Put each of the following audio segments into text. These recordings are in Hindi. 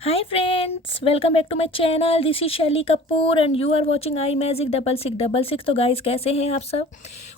Hi friends, welcome back to my channel. This is शैली Kapoor and you are watching I magic 6666। तो गाइस कैसे हैं आप सब?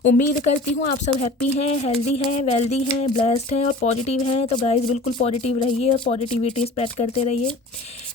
उम्मीद करती हूँ आप सब हैप्पी हैं, हेल्दी हैं, वेल्दी हैं, ब्लेस्ड हैं और पॉजिटिव हैं। तो गाइस बिल्कुल पॉजिटिव रहिए और पॉजिटिविटी स्प्रेड करते रहिए।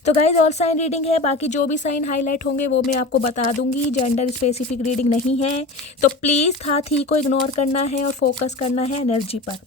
तो गाइस और साइन रीडिंग है, बाकी जो भी साइन हाईलाइट होंगे वो मैं आपको बता दूंगी। जेंडर स्पेसिफिक रीडिंग नहीं है, तो प्लीज़ था थी को इग्नोर करना है और फोकस करना है एनर्जी पर।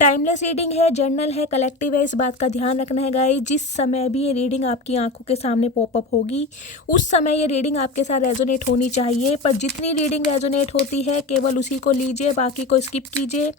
टाइमलेस रीडिंग है, जर्नल है, कलेक्टिव है, इस बात का ध्यान रखना है गाइस। जिस समय भी ये रीडिंग आपकी आंखों के सामने पॉपअप होगी उस समय ये रीडिंग आपके साथ रेजोनेट होनी चाहिए, पर जितनी रीडिंग रेजोनेट होती है केवल उसी को लीजिए, बाकी को स्किप कीजिए।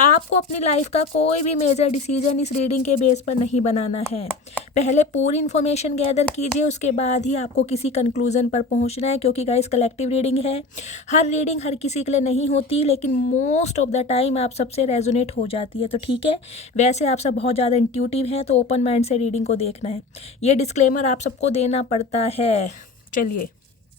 आपको अपनी लाइफ का कोई भी मेजर डिसीजन इस रीडिंग के बेस पर नहीं बनाना है। पहले पूरी इन्फॉर्मेशन गैदर कीजिए, उसके बाद ही आपको किसी कंक्लूजन पर पहुंचना है, क्योंकि गाइस कलेक्टिव रीडिंग है। हर रीडिंग हर किसी के लिए नहीं होती, लेकिन मोस्ट ऑफ द टाइम आप सबसे रेजोनेट हो जाती है। तो ठीक है, वैसे आप सब बहुत ज़्यादा इंट्यूटिव हैं, तो ओपन माइंड से रीडिंग को देखना है। ये डिस्क्लेमर आप सबको देना पड़ता है। चलिए,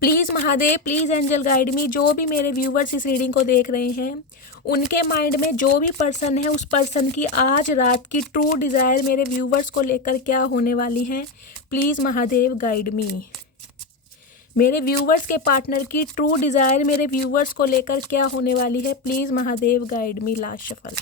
please Mahadev, please angel guide me. जो भी मेरे व्यूवर्स इस रीडिंग को देख रहे हैं उनके माइंड में जो भी पर्सन है उस पर्सन की आज रात की ट्रू डिज़ायर मेरे व्यूवर्स को लेकर क्या होने वाली है, प्लीज़ महादेव गाइड मी। मेरे व्यूवर्स के पार्टनर की ट्रू डिज़ायर मेरे व्यूवर्स को लेकर क्या होने वाली है, please Mahadev guide me. Last shuffle.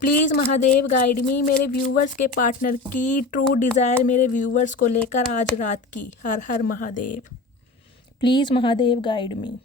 Please Mahadev guide मी। मेरे व्यूवर्स के पार्टनर की ट्रू डिज़ायर मेरे व्यूवर्स को लेकर आज रात की। हर हर Mahadev. Please Mahadev guide me.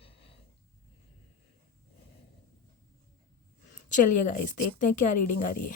चलिए गाइस, देखते हैं क्या रीडिंग आ रही है।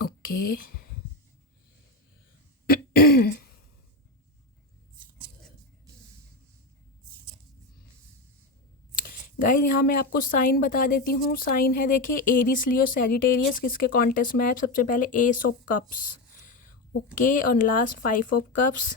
ओके गाइस, यहाँ मैं आपको साइन बता देती हूँ। साइन है, देखिए, एरिस, लियो, सैजिटेरियस। किसके कॉन्टेस्ट में है? सबसे पहले एस ऑफ कप्स, ओके, और लास्ट 5 ऑफ कप्स।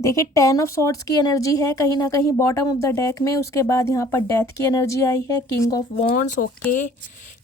देखिए, 10 ऑफ सॉर्ड्स की एनर्जी है कहीं ना कहीं बॉटम ऑफ द डेक में। उसके बाद यहाँ पर डेथ की एनर्जी आई है, king of wands. Okay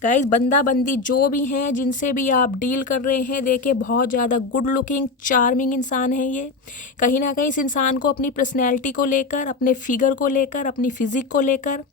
guys, बंदा बंदी जो भी हैं, जिनसे भी आप डील कर रहे हैं, देखिए बहुत ज़्यादा गुड लुकिंग चार्मिंग इंसान है ये। कहीं ना कहीं इस इंसान को अपनी पर्सनैलिटी को लेकर, अपने फिगर को लेकर, अपनी फिजिक को लेकर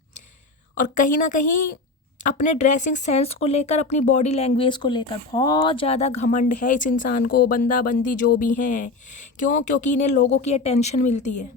और कहीं ना कहीं अपने ड्रेसिंग सेंस को लेकर, अपनी बॉडी लैंग्वेज को लेकर बहुत ज़्यादा घमंड है इस इंसान को, बंदा बंदी जो भी हैं। क्यों? क्योंकि इन्हें लोगों की अटेंशन मिलती है।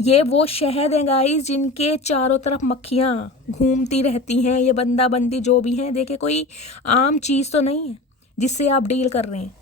ये वो शहद है गाइस जिनके चारों तरफ मक्खियाँ घूमती रहती हैं। ये बंदा बंदी जो भी हैं, देखिए कोई आम चीज़ तो नहीं है जिससे आप डील कर रहे हैं।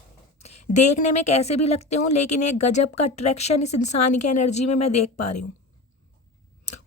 देखने में कैसे भी लगते हो, लेकिन एक गजब का अट्रैक्शन इस इंसान की एनर्जी में मैं देख पा रही हूँ।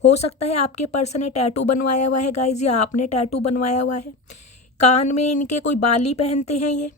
हो सकता है आपके पर्सन ने टैटू बनवाया हुआ है गाइज, या आपने टैटू बनवाया हुआ है। कान में इनके कोई बाली पहनते हैं, ये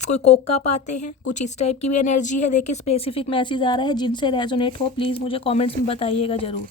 कोई कोका पाते हैं, कुछ इस टाइप की भी एनर्जी है। देखिए, स्पेसिफिक मैसेज आ रहा है, जिनसे रेजोनेट हो प्लीज़ मुझे कमेंट्स में बताइएगा ज़रूर।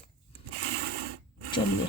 चलिए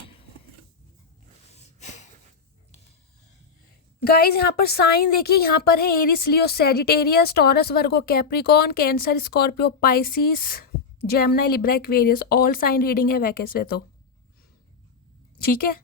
गाइज, यहाँ पर साइन देखिए, यहाँ पर है Aries, Leo, Sagittarius, Taurus, Virgo, Capricorn, Cancer, Scorpio, Pisces, Gemini, Libra, Aquarius. All sign reading है वैकेंसी तो ठीक है।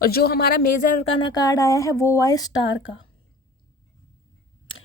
और जो हमारा मेजर अरकाना कार्ड आया है वो आया स्टार का,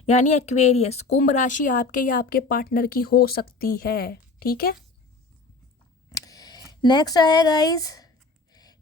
यानी एक्वेरियस। कुंभ राशि आपके या आपके पार्टनर की हो सकती है, ठीक है। नेक्स्ट आया गाइस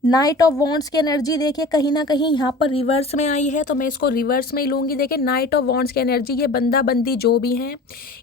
नाइट ऑफ वॉन्ड्स की एनर्जी। देखिए, कहीं ना कहीं यहाँ पर रिवर्स में आई है, तो मैं इसको रिवर्स में ही लूँगी। देखिए, नाइट ऑफ वॉन्ड्स की एनर्जी, ये बंदा बंदी जो भी हैं,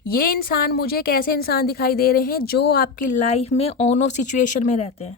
ये इंसान मुझे एक ऐसे इंसान दिखाई दे रहे हैं जो आपकी लाइफ में ऑन ऑफ सिचुएशन में रहते हैं,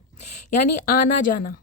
यानी आना जाना।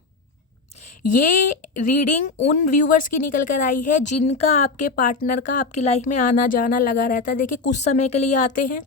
ये रीडिंग उन व्यूवर्स की निकल कर आई है जिनका आपके पार्टनर का आपकी लाइफ में आना जाना लगा रहता है। देखिए, कुछ समय के लिए आते हैं,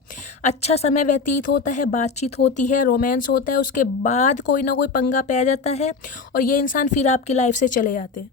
अच्छा समय व्यतीत होता है, बातचीत होती है, रोमांस होता है, उसके बाद कोई ना कोई पंगा पै जाता है और ये इंसान फिर आपकी लाइफ से चले जाते हैं।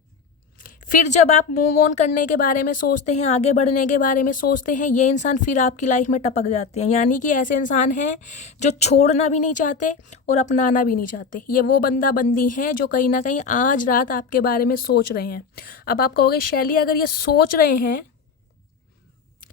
फिर जब आप मूव ऑन करने के बारे में सोचते हैं, आगे बढ़ने के बारे में सोचते हैं, ये इंसान फिर आपकी लाइफ में टपक जाते हैं। यानी कि ऐसे इंसान हैं जो छोड़ना भी नहीं चाहते और अपनाना भी नहीं चाहते। ये वो बंदा बंदी हैं जो कहीं ना कहीं आज रात आपके बारे में सोच रहे हैं। अब आप कहोगे शैली, अगर ये सोच रहे हैं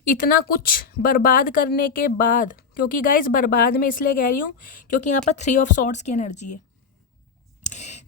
इतना कुछ बर्बाद करने के बाद, क्योंकि गाइस बर्बाद में इसलिए कह रही हूँ क्योंकि यहाँ पर 3 ऑफ सॉर्ड्स की एनर्जी है।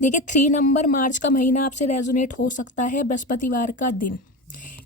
देखिए, 3 नंबर मार्च का महीना आपसे रेजोनेट हो सकता है, बृहस्पतिवार का दिन।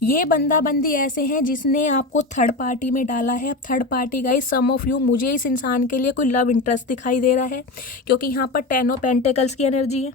ये बंदा बंदी ऐसे हैं जिसने आपको थर्ड पार्टी में डाला है। अब third party guys, some of you, मुझे इस इंसान के लिए कोई लव इंटरेस्ट दिखाई दे रहा है, क्योंकि यहाँ पर 10 ऑफ पेंटिकल्स की एनर्जी है।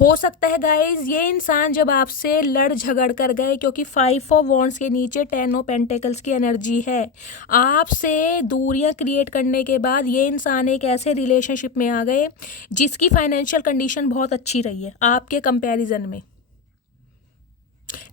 हो सकता है गाइज ये इंसान जब आपसे लड़ झगड़ कर गए, क्योंकि 5 ऑफ वॉन्ड्स के नीचे 10 ऑफ पेंटिकल्स की एनर्जी है, आपसे दूरियां क्रिएट करने के बाद ये इंसान एक ऐसे रिलेशनशिप में आ गए जिसकी फाइनेंशियल कंडीशन बहुत अच्छी रही है आपके कंपैरिजन में।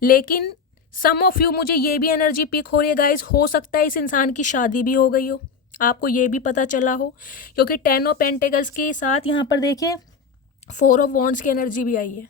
लेकिन सम ऑफ यू, मुझे ये भी एनर्जी पिक हो रही है गाइज, हो सकता है इस इंसान की शादी भी हो गई हो, आपको ये भी पता चला हो, क्योंकि 10 ऑफ पेंटिकल्स के साथ यहाँ पर देखिए 4 ऑफ वॉन्ड्स की एनर्जी भी आई है।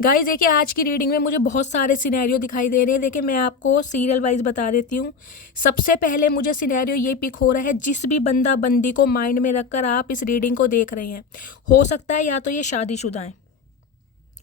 गाइस देखिए आज की रीडिंग में मुझे बहुत सारे सिनेरियो दिखाई दे रहे हैं। देखिए मैं आपको सीरियल वाइज बता देती हूँ। सबसे पहले मुझे सिनेरियो ये पिक हो रहा है, जिस भी बंदा बंदी को माइंड में रखकर आप इस रीडिंग को देख रहे हैं, हो सकता है या तो ये शादीशुदा हैं,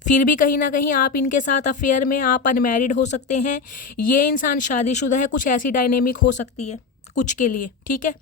फिर भी कहीं ना कहीं आप इनके साथ अफेयर में, आप अनमैरिड हो सकते हैं, ये इंसान शादीशुदा है, कुछ ऐसी डायनेमिक हो सकती है कुछ के लिए, ठीक है।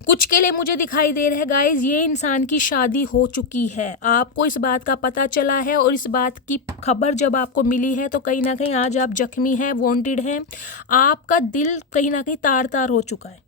कुछ के लिए मुझे दिखाई दे रहा है गाइज ये इंसान की शादी हो चुकी है, आपको इस बात का पता चला है, और इस बात की खबर जब आपको मिली है तो कहीं ना कहीं आज आप जख्मी हैं, वांटेड हैं, आपका दिल कहीं ना कहीं तार तार हो चुका है,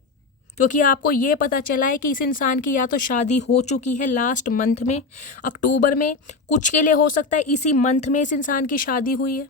क्योंकि आपको ये पता चला है कि इस इंसान की या तो शादी हो चुकी है लास्ट मंथ में, अक्टूबर में, कुछ के लिए हो सकता है इसी मंथ में इस इंसान की शादी हुई है,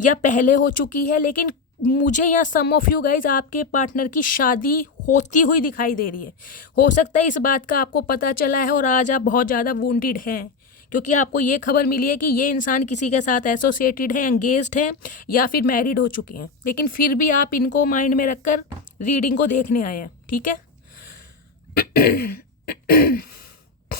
या पहले हो चुकी है। लेकिन मुझे यहाँ सम ऑफ यू गाइज आपके पार्टनर की शादी होती हुई दिखाई दे रही है। हो सकता है इस बात का आपको पता चला है और आज आप बहुत ज़्यादा वुंडेड हैं, क्योंकि आपको ये खबर मिली है कि ये इंसान किसी के साथ एसोसिएटेड है, एंगेज्ड हैं, या फिर मैरिड हो चुके हैं, लेकिन फिर भी आप इनको माइंड में रखकर रीडिंग को देखने आए हैं, ठीक है।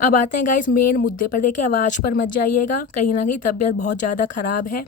अब आते हैं गाइस मेन मुद्दे पर। देखिए आवाज़ पर मत जाइएगा, कहीं ना कहीं तबीयत बहुत ज़्यादा ख़राब है,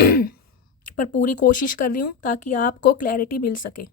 पर पूरी कोशिश कर रही हूँ ताकि आपको क्लैरिटी मिल सके।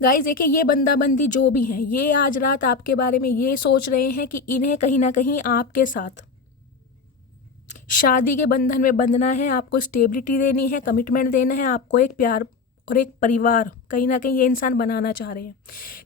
गाइस देखिए ये बंदा बंदी जो भी हैं, ये आज रात आपके बारे में ये सोच रहे हैं कि इन्हें कहीं ना कहीं आपके साथ शादी के बंधन में बंधना है, आपको स्टेबिलिटी देनी है, कमिटमेंट देना है, आपको एक प्यार और एक परिवार कहीं ना कहीं ये इंसान बनाना चाह रहे हैं।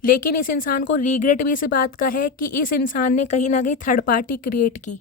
लेकिन इस इंसान को रिग्रेट भी इस बात का है कि इस इंसान ने कहीं ना कहीं थर्ड पार्टी क्रिएट की।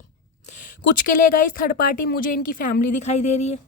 कुछ के लिए गाइस थर्ड पार्टी मुझे इनकी फैमिली दिखाई दे रही है,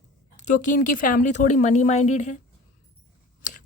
क्योंकि इनकी फैमिली थोड़ी मनी माइंडेड है।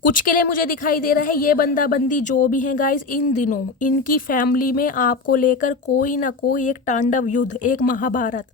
कुछ के लिए मुझे दिखाई दे रहा है ये बंदा बंदी जो भी है गाइस, इन दिनों इनकी फैमिली में आपको लेकर कोई ना कोई एक तांडव युद्ध, एक महाभारत,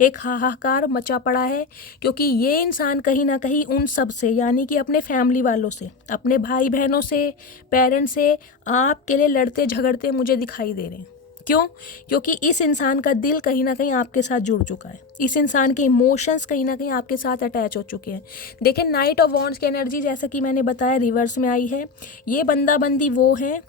एक हाहाकार मचा पड़ा है, क्योंकि ये इंसान कहीं ना कहीं उन सब से, यानी कि अपने फैमिली वालों से, अपने भाई बहनों से, पेरेंट्स से आपके लिए लड़ते झगड़ते मुझे दिखाई दे रहे हैं। क्यों? क्योंकि इस इंसान का दिल कहीं ना कहीं आपके साथ जुड़ चुका है, इस इंसान के इमोशंस कहीं ना कहीं आपके साथ अटैच हो चुके हैं। देखिए नाइट ऑफ वॉन्ड्स की एनर्जी जैसा कि मैंने बताया रिवर्स में आई है। ये बंदा बंदी वो हैं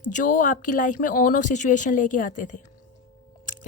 जो आपकी लाइफ में ऑन ऑफ सिचुएशन लेके आते थे,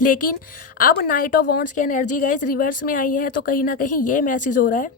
लेकिन अब नाइट ऑफ वॉन्ड्स की एनर्जी गाइस रिवर्स में आई है, तो कहीं ना कहीं ये मैसेज हो रहा है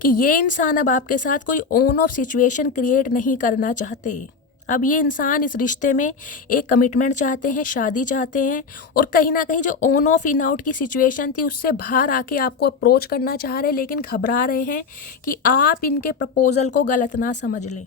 कि ये इंसान अब आपके साथ कोई ऑन ऑफ सिचुएशन क्रिएट नहीं करना चाहते। अब ये इंसान इस रिश्ते में एक कमिटमेंट चाहते हैं, शादी चाहते हैं, और कहीं ना कहीं जो ऑन ऑफ इन आउट की सिचुएशन थी उससे बाहर आके आपको अप्रोच करना चाह रहे हैं, लेकिन घबरा रहे हैं कि आप इनके प्रपोजल को गलत ना समझ लें।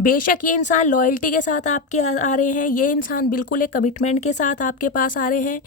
बेशक ये इंसान लॉयल्टी के साथ आपके आ रहे हैं, ये इंसान बिल्कुल एक कमिटमेंट के साथ आपके पास आ रहे हैं,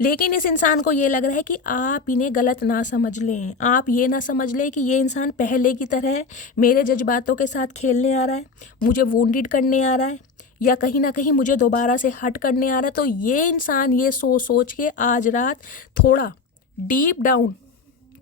लेकिन इस इंसान को ये लग रहा है कि आप इन्हें गलत ना समझ लें, आप ये ना समझ लें कि ये इंसान पहले की तरह मेरे जज्बातों के साथ खेलने आ रहा है, मुझे वुंडेड करने आ रहा है, या कहीं ना कहीं मुझे दोबारा से हट करने आ रहा है। तो ये इंसान ये सोच के आज रात थोड़ा डीप डाउन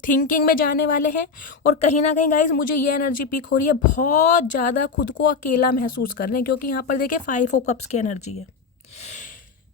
थिंकिंग में जाने वाले हैं, और कहीं ना कहीं गाइज मुझे ये एनर्जी पिक हो रही है, बहुत ज़्यादा खुद को अकेला महसूस कर रहे हैं, क्योंकि यहाँ पर देखिए 5 ऑफ कप्स की एनर्जी है।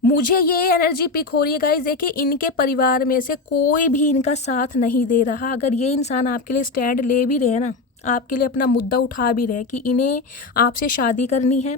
मुझे ये एनर्जी पिक हो रही है गाइज, देखिए इनके परिवार में से कोई भी इनका साथ नहीं दे रहा। अगर ये इंसान आपके लिए स्टैंड ले भी रहे हैं ना, आपके लिए अपना मुद्दा उठा भी रहे हैं कि इन्हें आपसे शादी करनी है,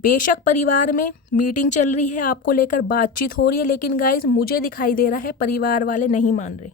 बेशक परिवार में मीटिंग चल रही है, आपको लेकर बातचीत हो रही है, लेकिन गाइज मुझे दिखाई दे रहा है परिवार वाले नहीं मान रहे,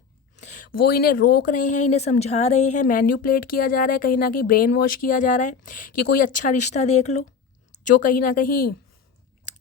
वो इन्हें रोक रहे हैं, इन्हें समझा रहे हैं, मैन्युपुलेट किया जा रहा है, कहीं ना कहीं ब्रेन वॉश किया जा रहा है कि कोई अच्छा रिश्ता देख लो जो कहीं ना कहीं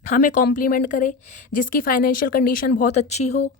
हमें कॉम्प्लीमेंट करे, जिसकी फाइनेंशियल कंडीशन बहुत अच्छी हो,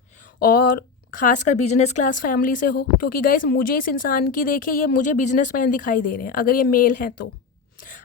और खासकर बिजनेस क्लास फैमिली से हो। क्योंकि गाइस मुझे इस इंसान की, देखिए ये मुझे बिजनेसमैन दिखाई दे रहे हैं, अगर ये मेल हैं तो,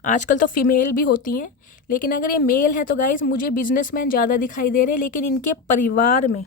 आजकल तो फीमेल भी होती हैं, लेकिन अगर ये मेल हैं तो गाइस मुझे बिजनेसमैन ज़्यादा दिखाई दे रहे हैं। लेकिन इनके परिवार में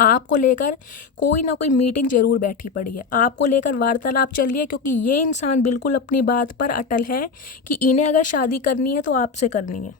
आपको लेकर कोई ना कोई मीटिंग जरूर बैठी पड़ी है, आपको लेकर वार्तालाप चल रही है, क्योंकि ये इंसान बिल्कुल अपनी बात पर अटल है कि इन्हें अगर शादी करनी है तो आपसे करनी है।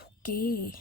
ओके,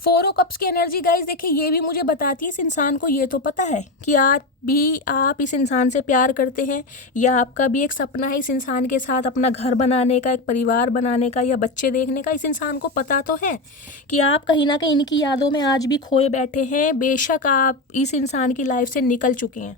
4 ऑफ कप्स की एनर्जी गाइस देखिए, ये भी मुझे बताती है इस इंसान को ये तो पता है कि आप इस इंसान से प्यार करते हैं, या आपका भी एक सपना है इस इंसान के साथ अपना घर बनाने का, एक परिवार बनाने का, या बच्चे देखने का। इस इंसान को पता तो है कि आप कहीं ना कहीं इनकी यादों में आज भी खोए बैठे हैं। बेशक आप इस इंसान की लाइफ से निकल चुके हैं,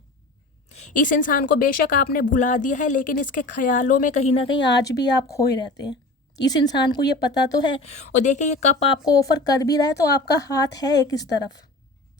इस इंसान को बेशक आपने भुला दिया है, लेकिन इसके ख्यालों में कहीं ना कहीं आज भी आप खोए रहते हैं। इस इंसान को ये पता तो है। और देखिए, ये कप आपको ऑफर कर भी रहा है तो आपका हाथ है एक इस तरफ,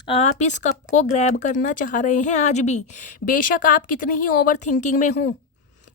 आप इस कप को ग्रैब करना चाह रहे हैं आज भी। बेशक आप कितने ही ओवर थिंकिंग में हो,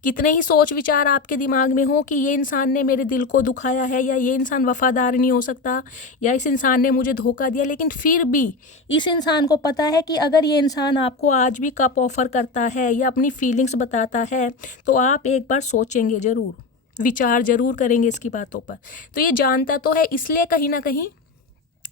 कितने ही सोच विचार आपके दिमाग में हो कि ये इंसान ने मेरे दिल को दुखाया है, या ये इंसान वफादार नहीं हो सकता, या इस इंसान ने मुझे धोखा दिया, लेकिन फिर भी इस इंसान को पता है कि अगर ये इंसान आपको आज भी कप ऑफर करता है या अपनी फीलिंग्स बताता है तो आप एक बार सोचेंगे ज़रूर, विचार ज़रूर करेंगे इसकी बातों पर। तो ये जानता तो है, इसलिए कहीं ना कहीं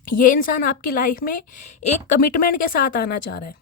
ये इंसान आपकी लाइफ में एक कमिटमेंट के साथ आना चाह रहा है।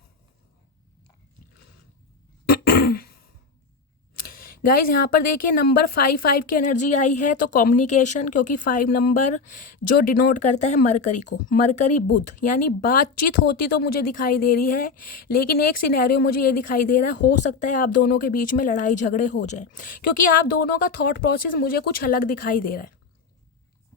गाइज यहाँ पर देखिए नंबर 5 की एनर्जी आई है, तो कम्युनिकेशन, क्योंकि 5 नंबर जो डिनोट करता है मरकरी को, मरकरी बुध, यानी बातचीत होती तो मुझे दिखाई दे रही है, लेकिन एक सिनेरियो मुझे ये दिखाई दे रहा है, हो सकता है आप दोनों के बीच में लड़ाई झगड़े हो जाए, क्योंकि आप दोनों का थॉट प्रोसेस मुझे कुछ अलग दिखाई दे रहा है।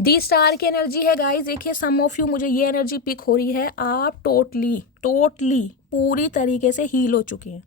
दी स्टार की एनर्जी है गाइज, देखिए सम ऑफ यू, मुझे ये एनर्जी पिक हो रही है, आप टोटली पूरी तरीके से हील हो चुके हैं।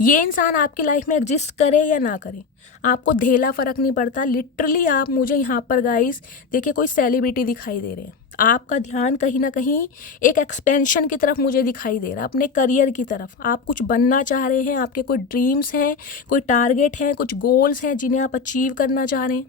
ये इंसान आपकी लाइफ में एग्जिस्ट करे या ना करे, आपको धेला फर्क नहीं पड़ता। लिटरली आप मुझे यहाँ पर गाइस देखिए कोई सेलिब्रिटी दिखाई दे रहे हैं, आपका ध्यान कहीं ना कहीं एक एक्सपेंशन की तरफ मुझे दिखाई दे रहा है, अपने करियर की तरफ। आप कुछ बनना चाह रहे हैं, आपके कोई ड्रीम्स हैं, कोई टारगेट हैं, कुछ गोल्स हैं जिन्हें आप अचीव करना चाह रहे हैं।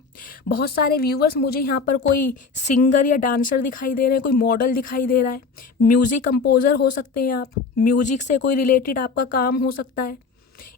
बहुत सारे व्यूवर्स मुझे यहाँ पर कोई सिंगर या डांसर दिखाई दे रहे हैं, कोई मॉडल दिखाई दे रहा है, म्यूज़िक कंपोज़र हो सकते हैं आप, म्यूज़िक से कोई रिलेटेड आपका काम हो सकता है,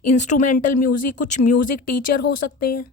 इंस्ट्रूमेंटल म्यूज़िक, कुछ म्यूज़िक टीचर हो सकते हैं,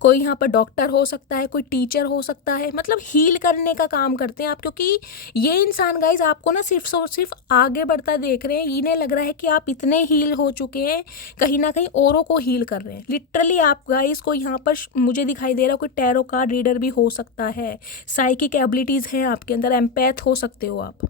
कोई यहाँ पर डॉक्टर हो सकता है, कोई टीचर हो सकता है, मतलब हील करने का काम करते हैं आप। क्योंकि ये इंसान गाइज आपको ना सिर्फ और सिर्फ आगे बढ़ता देख रहे हैं, इन्हें लग रहा है कि आप इतने हील हो चुके हैं, कहीं ना कहीं औरों को हील कर रहे हैं। लिटरली आप गाइज को यहाँ पर मुझे दिखाई दे रहा है कोई टैरो कार्ड रीडर भी हो सकता है, साइकिक एबिलिटीज़ हैं आपके अंदर, एम्पैथ हो सकते हो आप,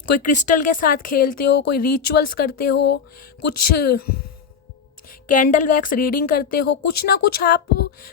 कोई क्रिस्टल के साथ खेलते हो, कोई रिचुअल्स करते हो, कुछ कैंडल वैक्स रीडिंग करते हो, कुछ ना कुछ आप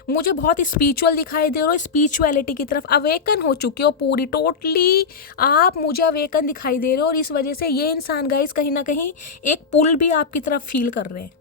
मुझे बहुत स्पिरिचुअल दिखाई दे रहे हो, स्पिरिचुअलिटी की तरफ अवेकन हो चुके हो पूरी, टोटली आप मुझे अवेकन दिखाई दे रहे हो। और इस वजह से ये इंसान गाइस कहीं ना कहीं एक पुल भी आपकी तरफ फील कर रहे हैं,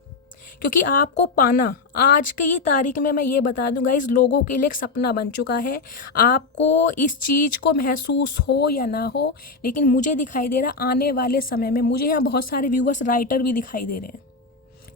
क्योंकि आपको पाना आज की ही तारीख में, मैं ये बता दूं गाइस, लोगों के लिए एक सपना बन चुका है। आपको इस चीज़ को महसूस हो या ना हो, लेकिन मुझे दिखाई दे रहा आने वाले समय में, मुझे यहाँ बहुत सारे व्यूवर्स राइटर भी दिखाई दे रहे हैं,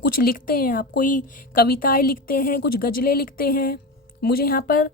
कुछ लिखते हैं आप, कोई कविताएं लिखते हैं, कुछ गज़लें लिखते हैं, मुझे यहाँ पर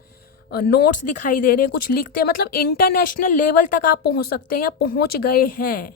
नोट्स दिखाई दे रहे हैं, कुछ लिखते हैं, मतलब इंटरनेशनल लेवल तक आप पहुँच सकते हैं या पहुँच गए हैं।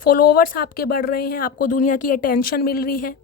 फॉलोवर्स आपके बढ़ रहे हैं, आपको दुनिया की अटेंशन मिल रही है,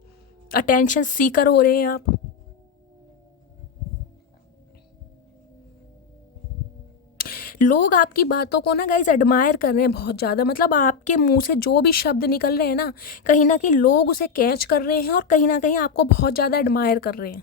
अटेंशन सीकर हो रहे हैं आप। लोग आपकी बातों को ना गाइज एडमायर कर रहे हैं बहुत ज़्यादा, मतलब आपके मुंह से जो भी शब्द निकल रहे हैं ना, कहीं ना कहीं लोग उसे कैच कर रहे हैं और कहीं ना कहीं आपको बहुत ज़्यादा एडमायर कर रहे हैं।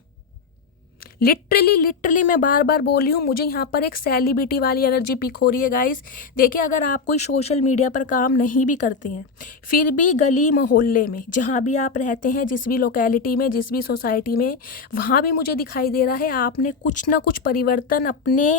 लिटरली मैं बार बार बोल रही हूँ, मुझे यहाँ पर एक सेलिब्रिटी वाली एनर्जी पिक हो रही है गाइस। देखिए, अगर आप कोई सोशल मीडिया पर काम नहीं भी करते हैं, फिर भी गली मोहल्ले में जहाँ भी आप रहते हैं, जिस भी लोकेलिटी में, जिस भी सोसाइटी में, वहाँ भी मुझे दिखाई दे रहा है आपने कुछ ना कुछ परिवर्तन अपने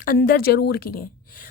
अंदर ज़रूर किए हैं।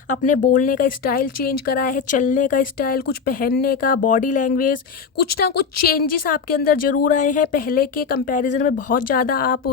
अपने बोलने का स्टाइल चेंज करा है, चलने का स्टाइल, कुछ पहनने का, बॉडी लैंग्वेज, कुछ ना कुछ चेंजेस आपके अंदर ज़रूर आए हैं। पहले के कंपैरिजन में बहुत ज़्यादा आप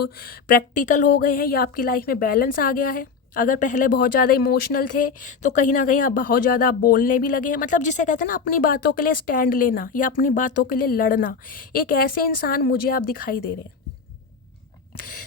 प्रैक्टिकल हो गए हैं, या आपकी लाइफ में बैलेंस आ गया है। अगर पहले बहुत ज़्यादा इमोशनल थे तो कहीं ना कहीं आप बहुत ज़्यादा बोलने भी लगे हैं, मतलब जिसे कहते हैं ना अपनी बातों के लिए स्टैंड लेना या अपनी बातों के लिए लड़ना, एक ऐसे इंसान मुझे आप दिखाई दे रहे हैं।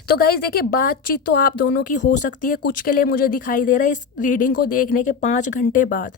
तो गाइज देखिए, बातचीत तो आप दोनों की हो सकती है, कुछ के लिए मुझे दिखाई दे रहा है इस रीडिंग को देखने के 5 घंटे बाद,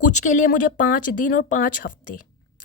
कुछ के लिए मुझे 5 दिन और 5 हफ्ते,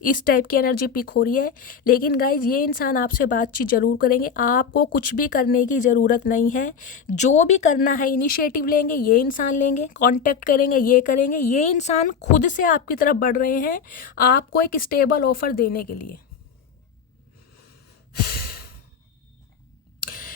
इस टाइप की एनर्जी पिक हो रही है। लेकिन गाइज ये इंसान आपसे बातचीत ज़रूर करेंगे, आपको कुछ भी करने की ज़रूरत नहीं है। जो भी करना है इनिशिएटिव लेंगे ये इंसान लेंगे, कांटेक्ट करेंगे ये करेंगे। ये इंसान खुद से आपकी तरफ बढ़ रहे हैं आपको एक स्टेबल ऑफर देने के लिए।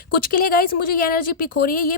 कुछ के लिए गाइज मुझे ये एनर्जी पिक हो रही है,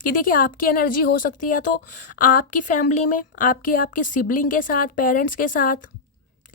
ये देखिए आपकी एनर्जी हो सकती है या तो आपकी फैमिली में आपके सिबलिंग के साथ, पेरेंट्स के साथ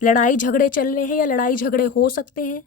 लड़ाई झगड़े चल रहे हैं या लड़ाई झगड़े हो सकते हैं।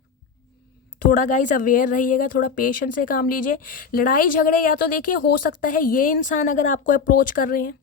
थोड़ा गाइज अवेयर रहिएगा, थोड़ा पेशेंस से काम लीजिए। लड़ाई झगड़े या तो देखिए हो सकता है ये इंसान अगर आपको अप्रोच कर रहे हैं,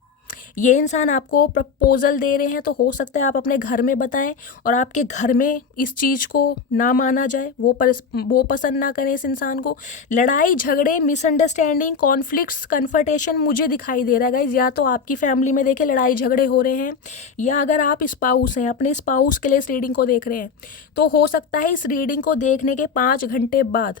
ये इंसान आपको प्रपोजल दे रहे हैं, तो हो सकता है आप अपने घर में बताएं और आपके घर में इस चीज़ को ना माना जाए, वो पसंद ना करें इस इंसान को। लड़ाई झगड़े, मिसअंडरस्टैंडिंग, कॉन्फ्लिक्ट्स, कन्फर्टेशन मुझे दिखाई दे रहा है गाइज। या तो आपकी फैमिली में देखे लड़ाई झगड़े हो रहे हैं, या अगर आप स्पाउस हैं, अपने स्पाउस के लिए इस रीडिंग को देख रहे हैं, तो हो सकता है इस रीडिंग को देखने के 5 घंटे बाद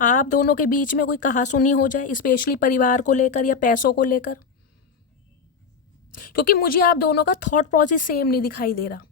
आप दोनों के बीच में कोई कहासुनी हो जाए, स्पेशली परिवार को लेकर या पैसों को लेकर। क्योंकि मुझे आप दोनों का थॉट प्रोसेस सेम नहीं दिखाई दे रहा।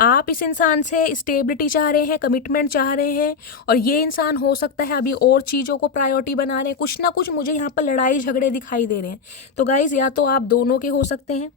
आप इस इंसान से स्टेबिलिटी चाह रहे हैं, कमिटमेंट चाह रहे हैं, और ये इंसान हो सकता है अभी और चीज़ों को प्रायोरिटी बना रहे हैं। कुछ ना कुछ मुझे यहाँ पर लड़ाई झगड़े दिखाई दे रहे हैं। तो गाइज या तो आप दोनों के हो सकते हैं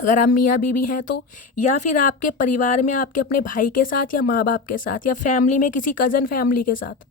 अगर आप मियाँ बीवी हैं तो, या फिर आपके परिवार में आपके अपने भाई के साथ या माँ बाप के साथ या फैमिली में किसी कज़न फैमिली के साथ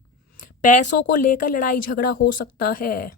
पैसों को लेकर लड़ाई झगड़ा हो सकता है।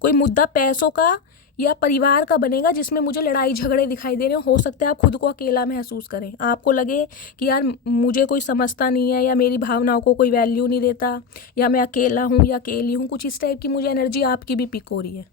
कोई मुद्दा पैसों का या परिवार का बनेगा जिसमें मुझे लड़ाई झगड़े दिखाई दे रहे हो सकता है आप खुद को अकेला महसूस करें, आपको लगे कि यार मुझे कोई समझता नहीं है, या मेरी भावनाओं को कोई वैल्यू नहीं देता, या मैं अकेला हूँ या अकेली हूँ। कुछ इस टाइप की मुझे एनर्जी आपकी भी पिक हो रही है।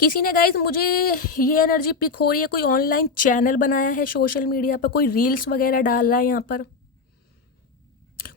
किसी ने गाइस मुझे ये एनर्जी पिक हो रही है, कोई ऑनलाइन चैनल बनाया है सोशल मीडिया पर, कोई रील्स वगैरह डाल रहा है यहाँ पर।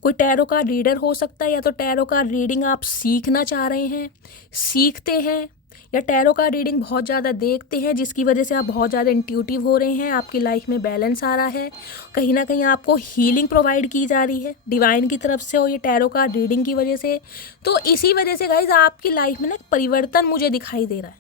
कोई टैरो कार्ड रीडर हो सकता है, या तो टैरो कार्ड रीडिंग आप सीखना चाह रहे हैं, सीखते हैं, या टैरो कार्ड रीडिंग बहुत ज़्यादा देखते हैं जिसकी वजह से आप बहुत ज़्यादा इंट्यूटिव हो रहे हैं, आपकी लाइफ में बैलेंस आ रहा है, कहीं ना कहीं आपको हीलिंग प्रोवाइड की जा रही है डिवाइन की तरफ से, हो ये टैरो कार्ड रीडिंग की वजह से। तो इसी वजह से गाइज आपकी लाइफ में ना परिवर्तन मुझे दिखाई दे रहा है।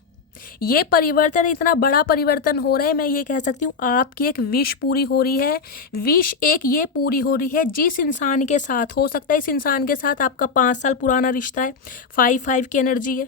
ये परिवर्तन इतना बड़ा परिवर्तन हो रहा है, मैं ये कह सकती हूँ आपकी एक विश पूरी हो रही है। विश एक ये पूरी हो रही है जिस इंसान के साथ, हो सकता है इस इंसान के साथ आपका 5 साल पुराना रिश्ता है, 5-5 की एनर्जी है।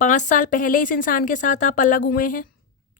5 साल पहले इस इंसान के साथ आप अलग हुए हैं,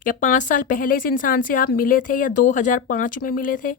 या 5 साल पहले इस इंसान से आप मिले थे, या 2005 में मिले थे,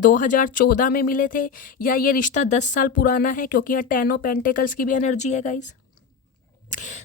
2014 में मिले थे, या ये रिश्ता 10 साल पुराना है, क्योंकि यहाँ 10 ऑफ पेंटिकल्स की भी एनर्जी है गाइस।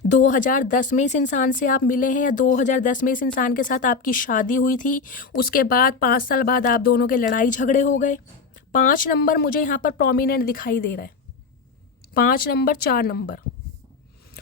2010 में इस इंसान से आप मिले हैं, या 2010 में इस इंसान के साथ आपकी शादी हुई थी, उसके बाद 5 साल बाद आप दोनों के लड़ाई झगड़े हो गए। 5 नंबर मुझे यहाँ पर प्रोमिनेंट दिखाई दे रहा है, 5 नंबर, 4 नंबर।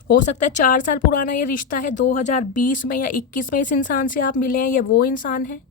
हो सकता है 4 साल पुराना ये रिश्ता है, 2020 में या 21 में इस इंसान से आप मिले हैं, ये वो इंसान है।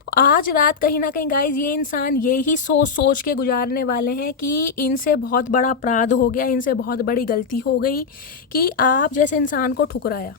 तो आज रात कहीं ना कहीं गाइज ये इंसान यही सोच के गुजारने वाले हैं कि इनसे बहुत बड़ा अपराध हो गया, इनसे बहुत बड़ी गलती हो गई कि आप जैसे इंसान को ठुकराया।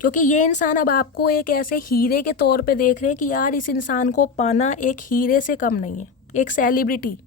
क्योंकि ये इंसान अब आपको एक ऐसे हीरे के तौर पे देख रहे हैं कि यार इस इंसान को पाना एक हीरे से कम नहीं है, एक सेलिब्रिटी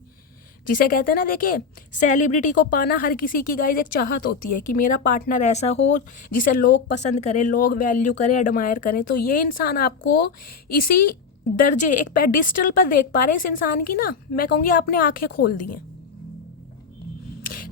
जिसे कहते हैं ना, देखिए सेलिब्रिटी को पाना हर किसी की गाइज एक चाहत होती है कि मेरा पार्टनर ऐसा हो जिसे लोग पसंद करें, लोग वैल्यू करें, एडमायर करें। तो ये इंसान आपको इसी दर्जे, एक पेडिस्टल पर देख पा रहे हैं इस इंसान की ना, मैं कहूँगी आपने आंखें खोल दी हैं।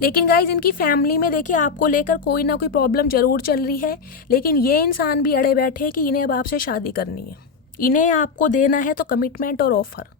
लेकिन गाइज इनकी फैमिली में देखिए आपको लेकर कोई ना कोई प्रॉब्लम जरूर चल रही है, लेकिन ये इंसान भी अड़े बैठे हैं कि इन्हें अब आपसे शादी करनी है, इन्हें आपको देना है तो कमिटमेंट और offer.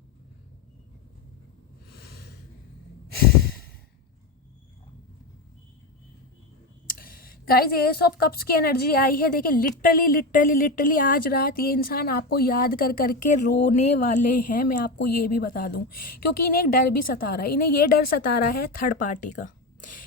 Guys S of cups की एनर्जी आई है। देखिए लिटरली आज रात ये इंसान आपको याद कर करके रोने वाले हैं, मैं आपको ये भी बता दूं, क्योंकि इन्हें एक डर भी सता रहा है। इन्हें ये डर सता रहा है थर्ड पार्टी का,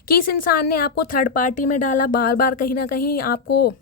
कि इस इंसान ने आपको थर्ड पार्टी में डाला, बार बार कहीं ना कहीं आपको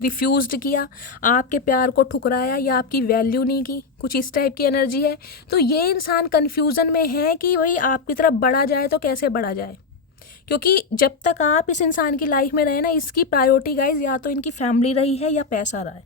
रिफ्यूज़ड किया, आपके प्यार को ठुकराया, या आपकी वैल्यू नहीं की, कुछ इस टाइप की एनर्जी है। तो ये इंसान कन्फ्यूज़न में है कि भाई आपकी तरफ बढ़ा जाए तो कैसे बढ़ा जाए, क्योंकि जब तक आप इस इंसान की लाइफ में रहे ना, इसकी प्रायोरिटी गाइज या तो इनकी फैमिली रही है या पैसा रहा है,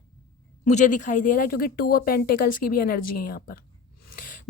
मुझे दिखाई दे रहा है, क्योंकि 2 ऑफ पेंटिकल्स की भी एनर्जी है यहाँ पर।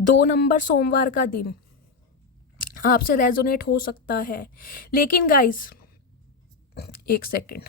2 नंबर सोमवार का दिन आपसे रेजोनेट हो सकता है, लेकिन गाइज एक सेकेंड,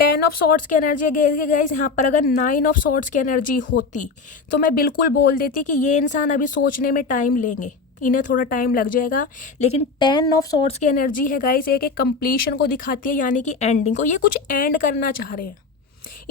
10 ऑफ सॉर्ड्स की एनर्जी है गाइस। यहाँ पर अगर 9 ऑफ सॉर्ड्स की एनर्जी होती तो मैं बिल्कुल बोल देती कि ये इंसान अभी सोचने में टाइम लेंगे, इन्हें थोड़ा टाइम लग जाएगा। लेकिन 10 ऑफ सॉर्ड्स की एनर्जी है गाइस, एक कंप्लीशन को दिखाती है, यानी कि एंडिंग को। ये कुछ एंड करना चाह रहे हैं।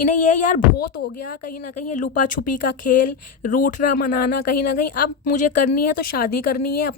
इन्हें ये यार बहुत हो गया, कहीं ना कहीं ये लुपा छुपी का खेल, रूठना मनाना, कहीं ना कहीं अब मुझे करनी है तो शादी करनी है,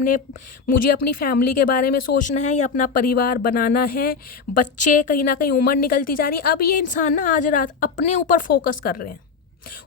मुझे अपनी फैमिली के बारे में सोचना है या अपना परिवार बनाना है, बच्चे, कहीं ना कहीं उम्र निकलती जा रही है। अब ये इंसान ना आज रात अपने ऊपर फोकस कर रहे हैं,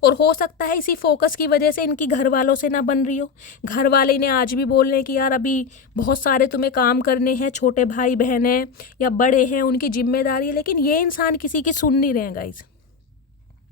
और हो सकता है इसी फोकस की वजह से इनकी घर वालों से ना बन रही हो। घर वाले इन्हें आज भी बोल रहे हैं कि यार अभी बहुत सारे तुम्हें काम करने हैं, छोटे भाई बहन हैं या बड़े हैं, उनकी जिम्मेदारी है। लेकिन ये इंसान किसी की सुन नहीं रहे हैं गाइज,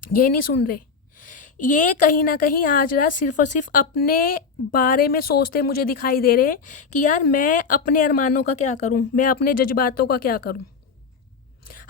ये नहीं सुन रहे। ये कहीं ना कहीं आज रात सिर्फ और सिर्फ अपने बारे में सोचते मुझे दिखाई दे रहे हैं कि यार मैं अपने अरमानों का क्या करूं, मैं अपने जज्बातों का क्या करूं।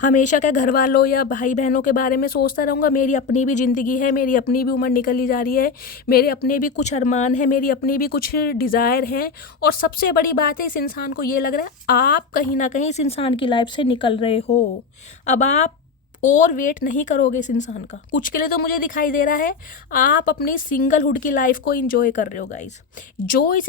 हमेशा क्या घर वालों या भाई बहनों के बारे में सोचता रहूँगा? मेरी अपनी भी ज़िंदगी है, मेरी अपनी भी उम्र निकली जा रही है, मेरे अपने भी कुछ अरमान हैं, मेरी अपनी भी कुछ डिज़ायर हैं। और सबसे बड़ी बात है, इस इंसान को ये लग रहा है आप कहीं ना कहीं इस इंसान की लाइफ से निकल रहे हो। अब आप और वेट नहीं करोगे इस इंसान का। कुछ के लिए तो मुझे दिखाई दे रहा है आप अपनी सिंगलहुड की लाइफ को एंजॉय कर रहे हो गाइस। जो इस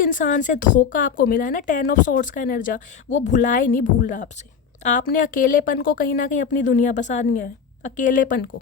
इंसान से धोखा आपको मिला है ना, 10 ऑफ सॉर्ड्स का एनर्जी, वो भुलाए नहीं भूल रहा आपसे। आपने अकेलेपन को कहीं ना कहीं अपनी दुनिया बसा दिया है, अकेलेपन को।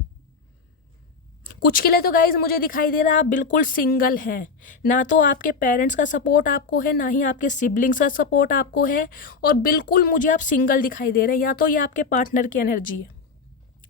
कुछ के लिए तो गाइज मुझे दिखाई दे रहा है आप बिल्कुल सिंगल हैं, ना तो आपके पेरेंट्स का सपोर्ट आपको है, ना ही आपके सिबलिंग्स का सपोर्ट आपको है, और बिल्कुल मुझे आप सिंगल दिखाई दे रहे हैं। या तो ये आपके पार्टनर की एनर्जी है,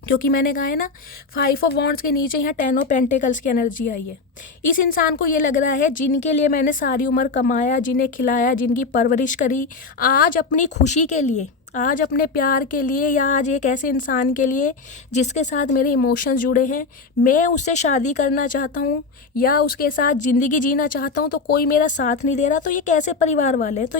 क्योंकि मैंने कहा है ना 5 ऑफ वॉन्ड्स के नीचे यहाँ 10 ऑफ पेंटिकल्स की एनर्जी आई है। इस इंसान को ये लग रहा है जिनके लिए मैंने सारी उम्र कमाया, जिन्हें खिलाया, जिनकी परवरिश करी, आज अपनी खुशी के लिए, आज अपने प्यार के लिए, या आज एक ऐसे इंसान के लिए जिसके साथ मेरे इमोशंस जुड़े हैं, मैं उससे शादी करना चाहता हूँ या उसके साथ ज़िंदगी जीना चाहता हूँ, तो कोई मेरा साथ नहीं दे रहा। तो ये कैसे परिवार वाले हैं? तो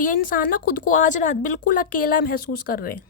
ये इंसान ना खुद को आज रात बिल्कुल अकेला महसूस कर रहे हैं।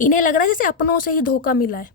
इन्हें लग रहा है जैसे अपनों से ही धोखा मिला है।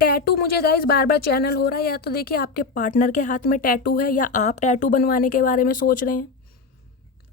टैटू मुझे गाइस बार बार चैनल हो रहा है, या तो देखिए आपके पार्टनर के हाथ में टैटू है, या आप टैटू बनवाने के बारे में सोच रहे हैं,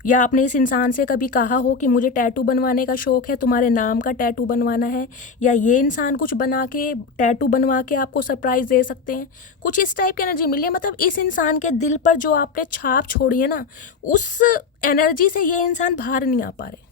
या आपने इस इंसान से कभी कहा हो कि मुझे टैटू बनवाने का शौक़ है, तुम्हारे नाम का टैटू बनवाना है, या ये इंसान कुछ बना के टैटू बनवा के आपको सरप्राइज़ दे सकते हैं। कुछ इस टाइप की एनर्जी मिली है। मतलब इस इंसान के दिल पर जो आपने छाप छोड़ी है ना, उस एनर्जी से ये इंसान बाहर नहीं आ पा रहे।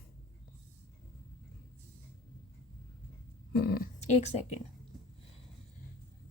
एक सेकेंड,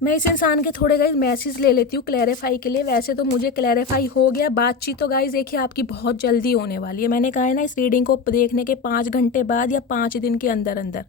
मैं इस इंसान के थोड़े गाइज मैसेज ले लेती हूँ क्लैरिफाई के लिए। वैसे तो मुझे क्लैरिफाई हो गया, बातचीत तो गाइज देखिए आपकी बहुत जल्दी होने वाली है। मैंने कहा है ना इस रीडिंग को देखने के 5 घंटे बाद या 5 दिन के अंदर अंदर,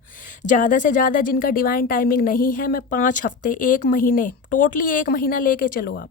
ज़्यादा से ज़्यादा जिनका डिवाइन टाइमिंग नहीं है, मैं 5 हफ्ते, 1 महीने, टोटली 1 महीना लेके चलो आप।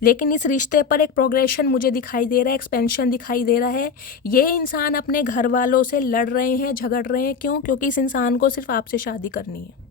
लेकिन इस रिश्ते पर एक प्रोग्रेशन मुझे दिखाई दे रहा है, एक्सपेंशन दिखाई दे रहा है। ये इंसान अपने घर वालों से लड़ रहे हैं, झगड़ रहे हैं। क्यों? क्योंकि इस इंसान को सिर्फ आपसे शादी करनी है।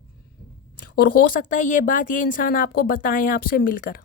और हो सकता है ये बात ये इंसान आपको बताएं आपसे मिलकर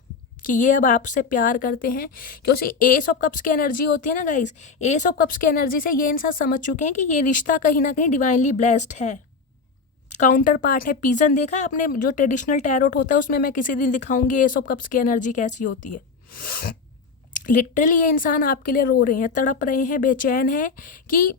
कि ये अब आपसे प्यार करते हैं, क्योंकि एस ऑफ कप्स की एनर्जी होती है ना गाइज, एस ऑफ कप्स की एनर्जी से ये इंसान समझ चुके हैं कि ये रिश्ता कहीं ना कहीं डिवाइनली ब्लेस्ड है। काउंटर पार्ट है पीजन, देखा आपने जो ट्रेडिशनल टैरोट होता है उसमें मैं किसी दिन दिखाऊंगी एस ऑफ कप्स की एनर्जी कैसी होती है। लिटरली ये इंसान आपके लिए रो रहे हैं, तड़प रहे हैं, बेचैन हैं कि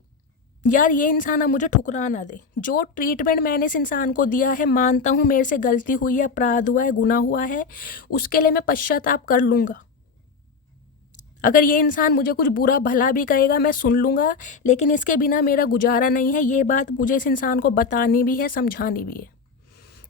यार ये इंसान अब मुझे ठुकरा ना दे। जो ट्रीटमेंट मैंने इस इंसान को दिया है, मानता हूँ मेरे से गलती हुई है, अपराध हुआ है, गुनाह हुआ है, उसके लिए मैं पश्चाताप कर लूँगा। अगर ये इंसान मुझे कुछ बुरा भला भी कहेगा मैं सुन लूँगा, लेकिन इसके बिना मेरा गुजारा नहीं है। ये बात मुझे इस इंसान को बतानी भी है, समझानी भी है।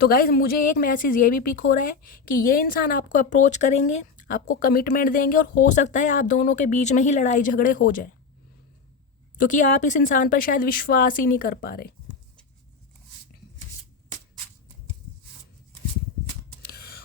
तो गाइज मुझे एक मैसेज ये भी पिक हो रहा है कि ये इंसान आपको अप्रोच करेंगे, आपको कमिटमेंट देंगे, और हो सकता है आप दोनों के बीच में ही लड़ाई झगड़े हो जाए, क्योंकि आप इस इंसान पर शायद विश्वास ही नहीं कर पा रहे।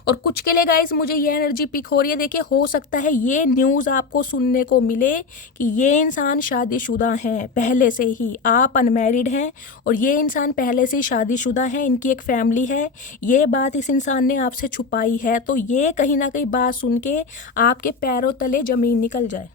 और कुछ के लिए गाइस मुझे ये एनर्जी पिक हो रही है। देखिए हो सकता है ये न्यूज़ आपको सुनने को मिले कि ये इंसान शादीशुदा हैं पहले से ही, आप अनमैरिड हैं और ये इंसान पहले से ही शादीशुदा हैं, इनकी एक फैमिली है। ये बात इस इंसान ने आपसे छुपाई है, तो ये कहीं ना कहीं बात सुन के आपके पैरों तले ज़मीन निकल जाए,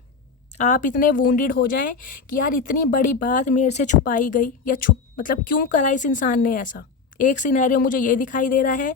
आप इतने वुंडेड हो जाएं कि यार इतनी बड़ी बात मेरे से छुपाई गई, या मतलब क्यों करा इस इंसान ने ऐसा। एक सिनेरियो मुझे ये दिखाई दे रहा है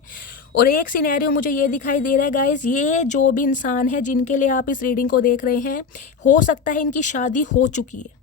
और एक सिनेरियो मुझे ये दिखाई दे रहा है गाइस, ये जो भी इंसान है जिनके लिए आप इस रीडिंग को देख रहे हैं, हो सकता है इनकी शादी हो चुकी है।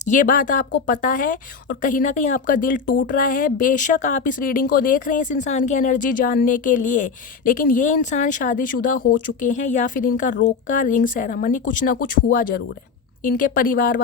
ये बात आपको पता है और कहीं ना कहीं आपका दिल टूट रहा है। बेशक आप इस रीडिंग को देख रहे हैं इस इंसान की एनर्जी जानने के लिए, लेकिन ये इंसान शादीशुदा हो चुके हैं या फिर इनका रोका रिंग सेरेमनी कुछ ना कुछ हुआ ज़रूर है इनके परिवार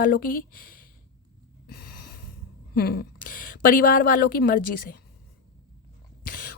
वालों की मर्जी से।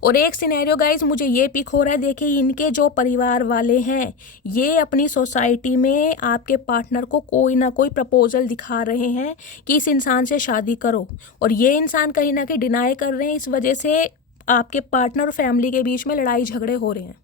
और एक सिनेरियो गाइज मुझे ये पिक हो रहा है, देखिए इनके जो परिवार वाले हैं ये अपनी सोसाइटी में आपके पार्टनर को कोई ना कोई प्रपोजल दिखा रहे हैं कि इस इंसान से शादी करो, और ये इंसान कहीं ना कहीं डिनाई कर रहे हैं। इस वजह से आपके पार्टनर और फैमिली के बीच में लड़ाई झगड़े हो रहे हैं,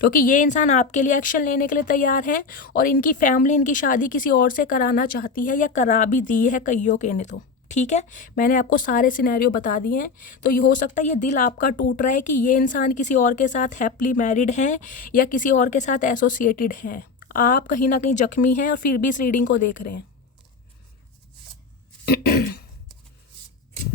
क्योंकि ये इंसान आपके लिए एक्शन लेने के लिए तैयार है और इनकी फैमिली इनकी शादी किसी और से कराना चाहती है या करा भी दी है कईयों के ने। तो ठीक है, मैंने आपको सारे सिनेरियो बता दिए हैं। तो ये हो सकता है ये दिल आपका टूट रहा है कि ये इंसान किसी और के साथ हैप्पीली मैरिड हैं या किसी और के साथ एसोसिएटेड हैं। आप कहीं ना कहीं जख्मी हैं और फिर भी इस रीडिंग को देख रहे हैं।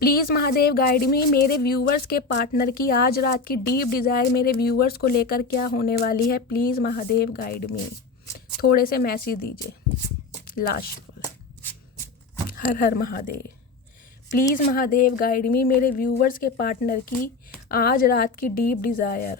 प्लीज़ महादेव गाइड मी, मेरे व्यूवर्स के पार्टनर की आज रात की डीप डिज़ायर मेरे व्यूवर्स को लेकर क्या होने वाली है। प्लीज़ महादेव गाइड मी, थोड़े से मैसेज दीजिए। लास्ट हर हर महादेव। प्लीज़ महादेव गाइड मी, मेरे व्यूवर्स के पार्टनर की आज रात की deep desire.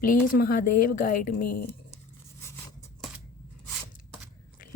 Please Mahadev guide me.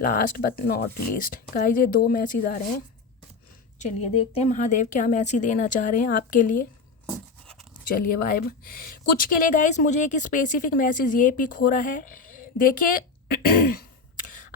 Last but not least guys, ये 2 मैसेज आ रहे हैं। चलिए देखते हैं महादेव क्या मैसेज देना चाह रहे हैं आपके लिए। चलिए वाइब कुछ के लिए गाइस मुझे एक स्पेसिफिक मैसेज ये पिक हो रहा है। देखिए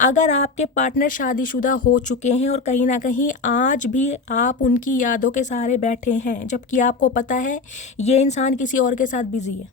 अगर आपके पार्टनर शादीशुदा हो चुके हैं और कहीं ना कहीं आज भी आप उनकी यादों के सहारे बैठे हैं, जबकि आपको पता है ये इंसान किसी और के साथ बिजी है,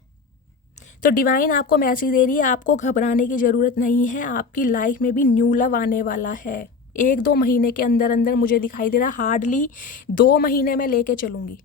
तो डिवाइन आपको मैसेज दे रही है आपको घबराने की ज़रूरत नहीं है। आपकी लाइफ में भी न्यू लव आने वाला है 1-2 महीने के अंदर अंदर। मुझे दिखाई दे रहा हार्डली 2 महीने में लेके चलूँगी।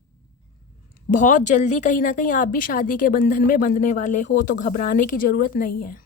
बहुत जल्दी कहीं ना कहीं आप भी शादी के बंधन में बंधने वाले हो, तो घबराने की ज़रूरत नहीं है।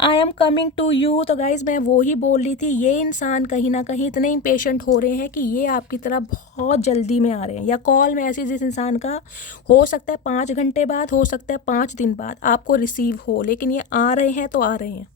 I am coming to you, तो गाइज मैं वो ही बोल रही थी, ये इंसान कहीं ना कहीं इतने इम्पेशेंट हो रहे हैं कि ये आपकी तरफ बहुत जल्दी में आ रहे हैं। या कॉल मैसेज इस इंसान का हो सकता है 5 घंटे बाद, हो सकता है 5 दिन बाद आपको रिसीव हो, लेकिन ये आ रहे हैं तो आ रहे हैं।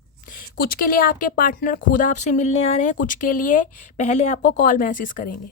कुछ के लिए आपके पार्टनर खुद आपसे मिलने आ रहे हैं, कुछ के लिए पहले आपको कॉल मैसेज करेंगे।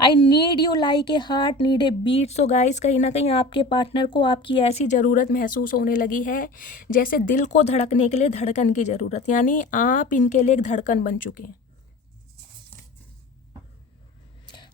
I need you like a heart need a beat. So guys कहीं ना कहीं आपके पार्टनर को आपकी ऐसी ज़रूरत महसूस होने लगी है जैसे दिल को धड़कने के लिए धड़कन की ज़रूरत, यानी आप इनके लिए एक धड़कन बन चुके हैं।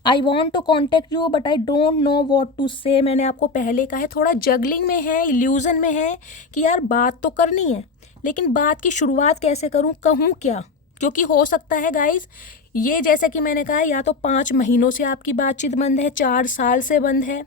I want to contact you but I don't know what to say. मैंने आपको पहले कहा है थोड़ा जगलिंग में है, इल्यूज़न में है कि यार बात तो करनी है लेकिन बात की शुरुआत कैसे करूं, कहूं क्या, क्योंकि हो सकता है गाइस ये जैसे कि मैंने कहा या तो 5 महीनों से आपकी बातचीत बंद है, 4 साल से बंद है,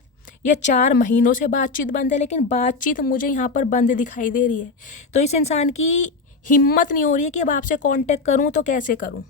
या 4 महीनों से बातचीत बंद है, लेकिन बातचीत मुझे यहाँ पर बंद दिखाई दे रही है। तो इस इंसान की हिम्मत नहीं हो रही है कि अब आपसे कांटेक्ट करूँ तो कैसे करूँ।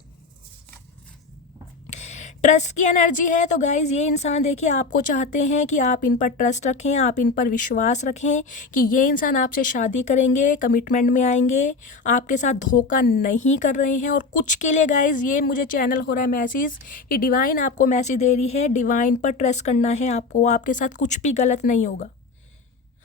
ट्रस्ट की एनर्जी है, तो गाइज़ ये इंसान देखिए आपको चाहते हैं कि आप इन पर ट्रस्ट रखें, आप इन पर विश्वास रखें कि ये इंसान आपसे शादी करेंगे, कमिटमेंट में आएंगे, आपके साथ धोखा नहीं कर रहे हैं। और कुछ के लिए गाइज़ ये मुझे चैनल हो रहा है मैसेज कि डिवाइन आपको मैसेज दे रही है, डिवाइन पर ट्रस्ट करना है आपको, आपके साथ कुछ भी गलत नहीं होगा।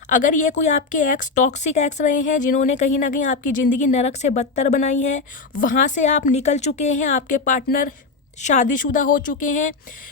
अगर ये कोई आपके एक्स टॉक्सिक एक्स रहे हैं जिन्होंने कहीं ना कहीं आपकी ज़िंदगी नरक से बदतर बनाई है, वहाँ से आप निकल चुके हैं, आपके पार्टनर शादीशुदा हो चुके हैं।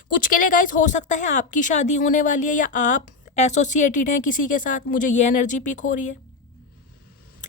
कुछ के लिए गाइस हो सकता है आपकी शादी होने वाली है या आप एसोसिएटेड हैं किसी के साथ, मुझे ये एनर्जी पिक हो रही है।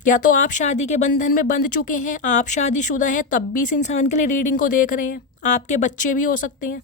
या तो आप शादी के बंधन में बंध चुके हैं, आप शादीशुदा हैं तब भी इस इंसान के लिए रीडिंग को देख रहे हैं, आपके बच्चे भी हो सकते हैं,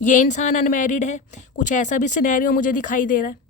ये इंसान अनमैरिड है, कुछ ऐसा भी सिनेरियो मुझे दिखाई दे रहा है।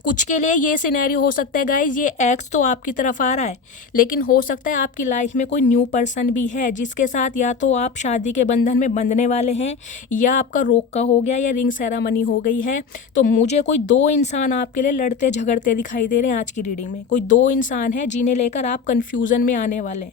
कुछ के लिए ये सिनेरियो हो सकता है गाइज ये एक्स तो आपकी तरफ आ रहा है, लेकिन हो सकता है आपकी लाइफ में कोई न्यू पर्सन भी है जिसके साथ या तो आप शादी के बंधन में बंधने वाले हैं या आपका रोका हो गया या रिंग सेरेमनी हो गई है। तो मुझे कोई 2 इंसान आपके लिए लड़ते झगड़ते दिखाई दे रहे हैं आज की रीडिंग में। कोई 2 इंसान हैं जिन्हें लेकर आप कन्फ्यूज़न में आने वाले हैं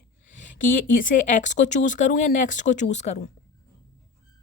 कि इसे एक्स को चूज़ करूँ या नेक्स्ट को चूज़ करूँ।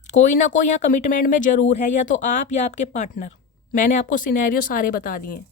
कोई ना कोई यहाँ कमिटमेंट में ज़रूर है, या तो आप या आपके पार्टनर। मैंने आपको सिनेरियो सारे बता दिए।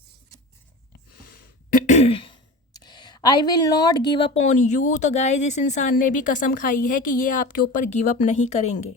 I will not give up on you. तो गाइज इस इंसान ने भी कसम खाई है कि ये आपके ऊपर गिव अप नहीं करेंगे।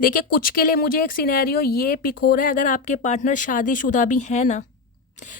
देखिए कुछ के लिए मुझे एक सिनेरियो ये पिक हो रहा है, अगर आपके पार्टनर शादीशुदा भी है ना,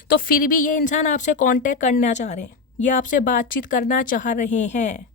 तो फिर भी ये इंसान आपसे कांटेक्ट करना चाह रहे हैं, ये आपसे बातचीत करना चाह रहे हैं।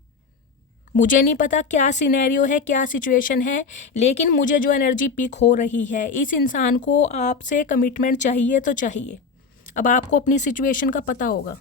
मुझे नहीं पता क्या सिनेरियो है, क्या सिचुएशन है, लेकिन मुझे जो एनर्जी पिक हो रही है, इस इंसान को आपसे कमिटमेंट चाहिए तो चाहिए। अब आपको अपनी सिचुएशन का पता होगा।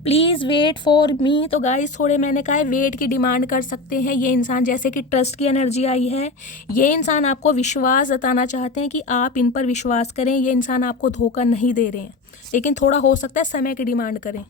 Please wait for me. तो गाइस थोड़े मैंने कहा है वेट की डिमांड कर सकते हैं ये इंसान, जैसे कि ट्रस्ट की एनर्जी आई है। ये इंसान आपको विश्वास जताना चाहते हैं कि आप इन पर विश्वास करें। ये इंसान आपको धोखा नहीं दे रहे हैं, लेकिन थोड़ा हो सकता है समय की डिमांड करें।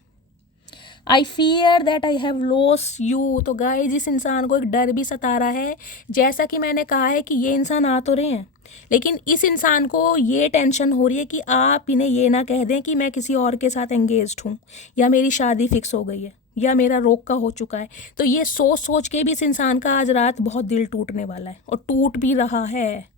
I fear that I have lost you. तो गाइस इस इंसान को एक डर भी सता रहा है। जैसा कि मैंने कहा है कि ये इंसान आ तो रहे हैं, लेकिन इस इंसान को ये टेंशन हो रही है कि आप इन्हें ये ना कह दें कि मैं किसी और के साथ एंगेज्ड हूँ, या मेरी शादी फिक्स हो गई है, या मेरा रोका हो चुका है। तो ये सोच सोच के भी इस इंसान का आज रात बहुत दिल टूटने वाला है, और टूट भी रहा है।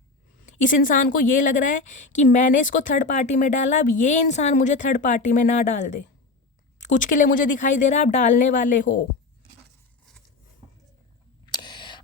इस इंसान को ये लग रहा है कि मैंने इसको थर्ड पार्टी में डाला, अब ये इंसान मुझे थर्ड पार्टी में ना डाल दे। कुछ के लिए मुझे दिखाई दे रहा है आप डालने वाले हो।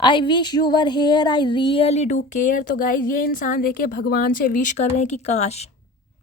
I wish you were here, I really do care. तो गाइज ये इंसान देखिए भगवान से विश कर रहे हैं कि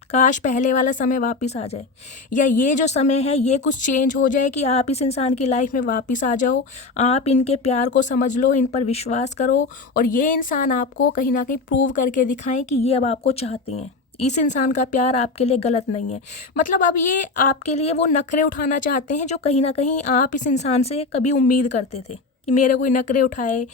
काश पहले वाला समय वापस आ जाए, या ये जो समय है ये कुछ चेंज हो जाए, कि आप इस इंसान की लाइफ में वापस आ जाओ, आप इनके प्यार को समझ लो, इन पर विश्वास करो, और ये इंसान आपको कहीं ना कहीं प्रूव करके दिखाएं कि ये अब आपको चाहते हैं। इस इंसान का प्यार आपके लिए गलत नहीं है। मतलब अब ये आपके लिए वो नखरे उठाना चाहते हैं जो कहीं ना कहीं आप इस इंसान से कभी उम्मीद करते थे कि मेरे कोई नखरे उठाए,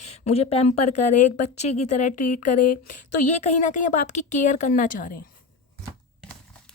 मुझे पैम्पर करे, एक बच्चे की तरह ट्रीट करे। तो ये कहीं ना कहीं अब आपकी केयर करना चाह रहे हैं।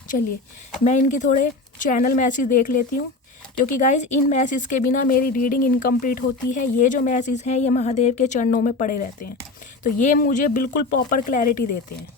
चलिए मैं इनकी थोड़े चैनल मैसेज देख लेती हूँ, क्योंकि गाइज इन मैसेज के बिना मेरी रीडिंग इनकम्प्लीट होती है। ये जो मैसेज हैं ये महादेव के चरणों में पड़े रहते हैं, तो ये मुझे बिल्कुल प्रॉपर क्लैरिटी देते हैं।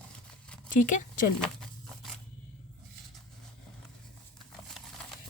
ठीक है, चलिए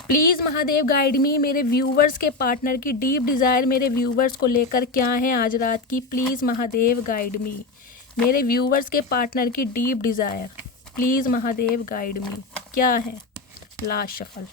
प्लीज़ महादेव गाइड मी। मेरे व्यूवर्स के पार्टनर की डीप डिज़ायर मेरे व्यूवर्स को लेकर क्या है आज रात की। प्लीज़ महादेव गाइड मी। मेरे व्यूवर्स के पार्टनर की deep desire, please Mahadev guide मी, क्या है। लास्ट शफल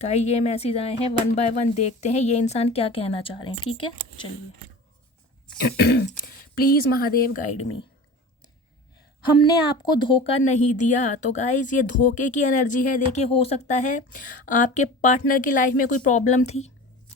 का ये मैसेज आए हैं, वन बाय वन देखते हैं ये इंसान क्या कहना चाह रहे हैं। ठीक है, चलिए प्लीज़ महादेव गाइड मी। हमने आपको धोखा नहीं दिया। तो गाइज़ ये धोखे की एनर्जी है। देखिए हो सकता है आपके पार्टनर की लाइफ में कोई प्रॉब्लम थी,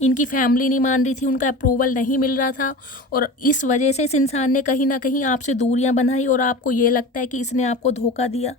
इनकी फैमिली नहीं मान रही थी, उनका अप्रूवल नहीं मिल रहा था, और इस वजह से इस इंसान ने कहीं ना कहीं आपसे दूरियां बनाई, और आपको ये लगता है कि इसने आपको धोखा दिया।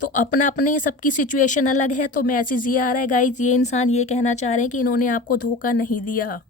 तो अपना अपनी सबकी सिचुएशन अलग है। तो मैसेज ये आ रहा है गाइज़, ये इंसान ये कहना चाह रहे हैं कि इन्होंने आपको धोखा नहीं दिया।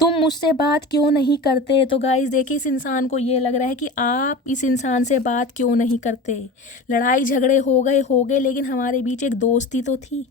तुम मुझसे बात क्यों नहीं करते। तो गाइस देखिए इस इंसान को ये लग रहा है कि आप इस इंसान से बात क्यों नहीं करते। लड़ाई झगड़े हो गए, लेकिन हमारे बीच एक दोस्ती तो थी।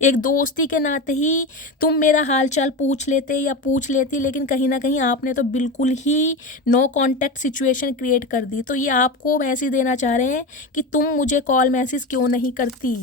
एक दोस्ती के नाते ही तुम मेरा हालचाल पूछ लेते या पूछ लेती, लेकिन कहीं ना कहीं आपने तो बिल्कुल ही नो कांटेक्ट सिचुएशन क्रिएट कर दी। तो ये आपको मैसेज देना चाह रहे हैं कि तुम मुझे कॉल मैसेज क्यों नहीं करती।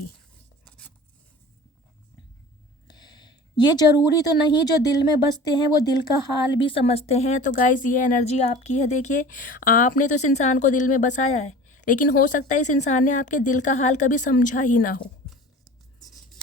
ये ज़रूरी तो नहीं जो दिल में बसते हैं वो दिल का हाल भी समझते हैं। तो गाइस ये एनर्जी आपकी है। देखिए आपने तो इस इंसान को दिल में बसाया है, लेकिन हो सकता है इस इंसान ने आपके दिल का हाल कभी समझा ही ना हो।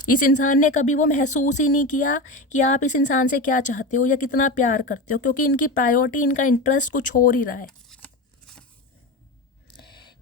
इस इंसान ने कभी वो महसूस ही नहीं किया कि आप इस इंसान से क्या चाहते हो या कितना प्यार करते हो, क्योंकि इनकी प्रायोरिटी, इनका इंटरेस्ट कुछ और ही रहा है।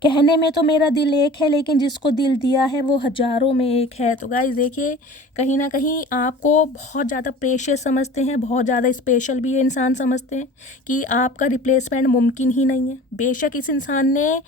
कहने में तो मेरा दिल एक है, लेकिन जिसको दिल दिया है वो हज़ारों में एक है। तो गाइस देखिए कहीं ना कहीं आपको बहुत ज़्यादा प्रेशियस समझते हैं, बहुत ज़्यादा स्पेशल भी ये इंसान समझते हैं कि आपका रिप्लेसमेंट मुमकिन ही नहीं है। बेशक इस इंसान ने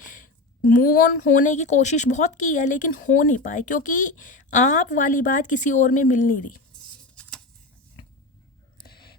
मूव ऑन होने की कोशिश बहुत की है, लेकिन हो नहीं पाए, क्योंकि आप वाली बात किसी और में मिल नहीं रही।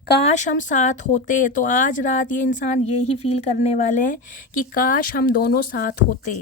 काश हम साथ होते। तो आज रात ये इंसान ये ही फील करने वाले हैं कि काश हम दोनों साथ होते।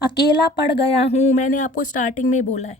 अकेला पड़ गया हूँ, मैंने आपको स्टार्टिंग में बोला है।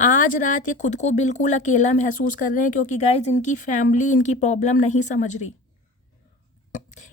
आज रात ये खुद को बिल्कुल अकेला महसूस कर रहे हैं, क्योंकि गाइज इनकी फैमिली इनकी प्रॉब्लम नहीं समझ रही।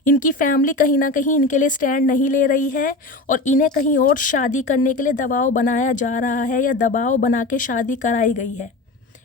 इनकी फैमिली कहीं ना कहीं इनके लिए स्टैंड नहीं ले रही है, और इन्हें कहीं और शादी करने के लिए दबाव बनाया जा रहा है, या दबाव बना के शादी कराई गई है।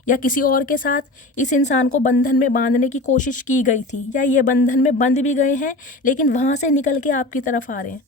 या किसी और के साथ इस इंसान को बंधन में बांधने की कोशिश की गई थी, या ये बंधन में बंध भी गए हैं लेकिन वहाँ से निकल के आपकी तरफ आ रहे हैं।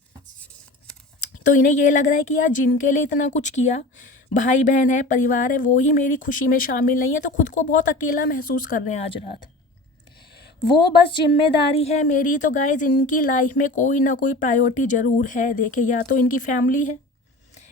तो इन्हें ये लग रहा है कि यार जिनके लिए इतना कुछ किया, भाई बहन है, परिवार है, वो ही मेरी खुशी में शामिल नहीं है, तो खुद को बहुत अकेला महसूस कर रहे हैं आज रात। वो बस जिम्मेदारी है मेरी। तो गाइज इनकी लाइफ में कोई ना कोई प्रायोरिटी ज़रूर है। देखिए, या तो इनकी फैमिली है,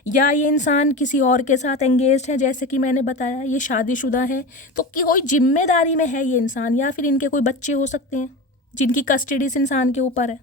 या ये इंसान किसी और के साथ एंगेज्ड है, जैसे कि मैंने बताया ये शादीशुदा है, तो कि कोई जिम्मेदारी में है ये इंसान, या फिर इनके कोई बच्चे हो सकते हैं जिनकी कस्टडी इस इंसान के ऊपर है।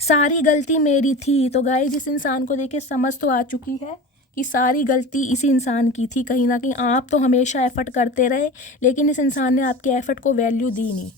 सारी गलती मेरी थी। तो गाइस इस इंसान को देखे समझ तो आ चुकी है कि सारी गलती इसी इंसान की थी। कहीं ना कहीं आप तो हमेशा एफर्ट करते रहे, लेकिन इस इंसान ने आपके एफर्ट को वैल्यू दी नहीं।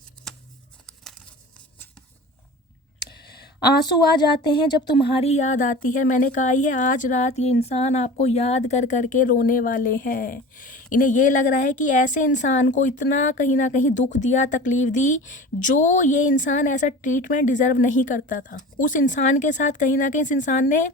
आंसू आ जाते हैं जब तुम्हारी याद आती है। मैंने कहा ही है, आज रात ये इंसान आपको याद कर करके रोने वाले हैं। इन्हें ये लग रहा है कि ऐसे इंसान को इतना कहीं ना कहीं दुख दिया, तकलीफ़ दी, जो ये इंसान ऐसा ट्रीटमेंट डिज़र्व नहीं करता था। उस इंसान के साथ कहीं ना कहीं इस इंसान ने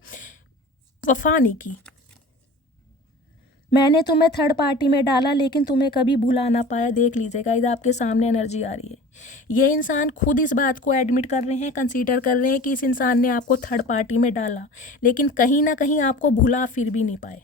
वफा नहीं की। मैंने तुम्हें थर्ड पार्टी में डाला लेकिन तुम्हें कभी भुला ना पाया। देख लीजिएगा, इधर आपके सामने एनर्जी आ रही है। ये इंसान खुद इस बात को एडमिट कर रहे हैं, कंसीडर कर रहे हैं कि इस इंसान ने आपको थर्ड पार्टी में डाला, लेकिन कहीं ना कहीं आपको भुला फिर भी नहीं पाए।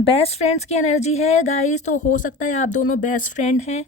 बेस्ट फ्रेंड्स की एनर्जी है गाइस। तो हो सकता है आप दोनों बेस्ट फ्रेंड हैं,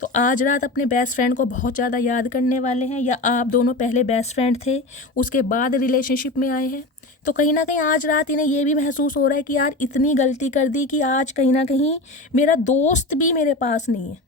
तो आज रात अपने बेस्ट फ्रेंड को बहुत ज़्यादा याद करने वाले हैं, या आप दोनों पहले बेस्ट फ्रेंड थे उसके बाद रिलेशनशिप में आए हैं। तो कहीं ना कहीं आज रात इन्हें ये भी महसूस हो रहा है कि यार इतनी गलती कर दी कि आज कहीं ना कहीं मेरा दोस्त भी मेरे पास नहीं है।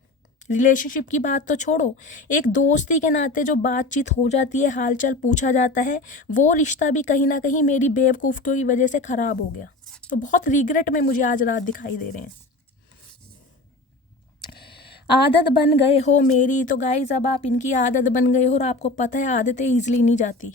रिलेशनशिप की बात तो छोड़ो, एक दोस्ती के नाते जो बातचीत हो जाती है, हालचाल पूछा जाता है, वो रिश्ता भी कहीं ना कहीं मेरी बेवकूफ़ियों की वजह से ख़राब हो गया। तो बहुत रिग्रेट में मुझे आज रात दिखाई दे रहे हैं। आदत बन गए हो मेरी। तो गाइज अब आप इनकी आदत बन गए हो, और आपको पता है आदतें ईजिली नहीं जाती।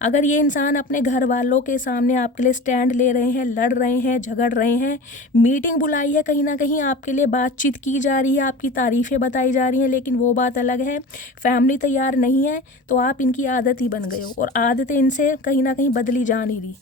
अगर ये इंसान अपने घर वालों के सामने आपके लिए स्टैंड ले रहे हैं, लड़ रहे हैं, झगड़ रहे हैं, मीटिंग बुलाई है, कहीं ना कहीं आपके लिए बातचीत की जा रही है, आपकी तारीफ़ें बताई जा रही हैं, लेकिन वो बात अलग है, फैमिली तैयार नहीं है, तो आप इनकी आदत ही बन गए हो, और आदतें इनसे कहीं ना कहीं बदली जा नहीं रही।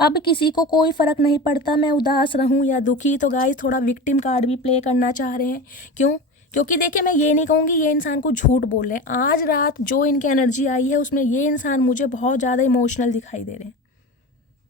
अब किसी को कोई फ़र्क नहीं पड़ता मैं उदास रहूं या दुखी। तो गाइस थोड़ा विक्टिम कार्ड भी प्ले करना चाह रहे हैं। क्यों? क्योंकि देखिए, मैं ये नहीं कहूँगी ये इंसान को झूठ बोल रहे हैं। आज रात जो इनकी एनर्जी आई है उसमें ये इंसान मुझे बहुत ज़्यादा इमोशनल दिखाई दे रहे हैं।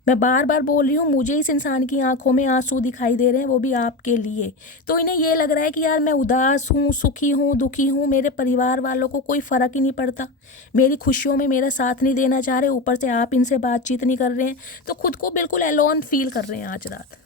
मैं बार बार बोल रही हूँ, मुझे इस इंसान की आंखों में आंसू दिखाई दे रहे हैं, वो भी आपके लिए। तो इन्हें ये लग रहा है कि यार मैं उदास हूँ, सुखी हूँ, दुखी हूँ, मेरे परिवार वालों को कोई फ़र्क ही नहीं पड़ता, मेरी खुशियों में मेरा साथ नहीं देना चाह रहे, ऊपर से आप इनसे बातचीत नहीं कर रहे हैं, तो खुद को बिल्कुल एलोन फील कर रहे हैं आज रात।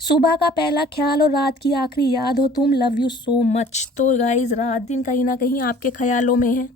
सुबह का पहला ख्याल और रात की आखिरी याद हो तुम, लव यू सो मच। तो गाइज रात दिन कहीं ना कहीं आपके ख्यालों में है,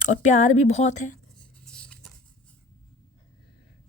और प्यार भी बहुत है।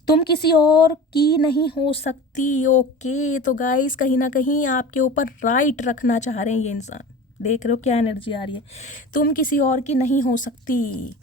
तुम किसी और की नहीं हो सकती। ओके, तो गाइस कहीं ना कहीं आपके ऊपर राइट रखना चाह रहे हैं ये इंसान। देख रहे हो क्या एनर्जी आ रही है? तुम किसी और की नहीं हो सकती,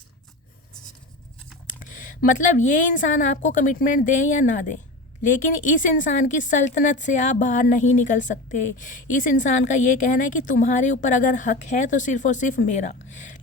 मतलब ये इंसान आपको कमिटमेंट दें या ना दें, लेकिन इस इंसान की सल्तनत से आप बाहर नहीं निकल सकते। इस इंसान का ये कहना है कि तुम्हारे ऊपर अगर हक है तो सिर्फ़ और सिर्फ मेरा।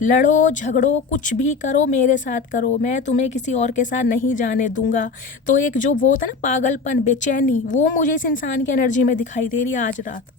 लड़ो झगड़ो कुछ भी करो मेरे साथ करो, मैं तुम्हें किसी और के साथ नहीं जाने दूंगा। तो एक जो वो था ना पागलपन, बेचैनी, वो मुझे इस इंसान की एनर्जी में दिखाई दे रही है आज रात।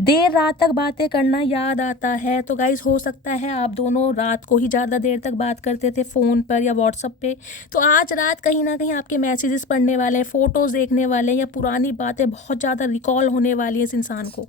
देर रात तक बातें करना याद आता है। तो गाइज़ हो सकता है आप दोनों रात को ही ज़्यादा देर तक बात करते थे फ़ोन पर या व्हाट्सएप पे, तो आज रात कहीं ना कहीं आपके मैसेजेस पढ़ने वाले हैं, फ़ोटोज़ देखने वाले हैं, या पुरानी बातें बहुत ज़्यादा रिकॉल होने वाली हैं। इस इंसान को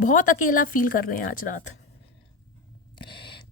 बहुत अकेला फील कर रहे हैं आज रात।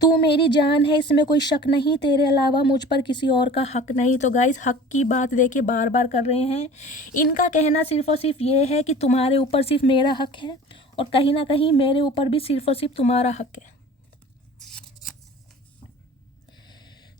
तू मेरी जान है, इसमें कोई शक नहीं, तेरे अलावा मुझ पर किसी और का हक नहीं। तो गाइस हक की बात देखिए बार बार कर रहे हैं। इनका कहना सिर्फ और सिर्फ ये है कि तुम्हारे ऊपर सिर्फ मेरा हक है, और कहीं ना कहीं मेरे ऊपर भी सिर्फ और सिर्फ तुम्हारा हक है।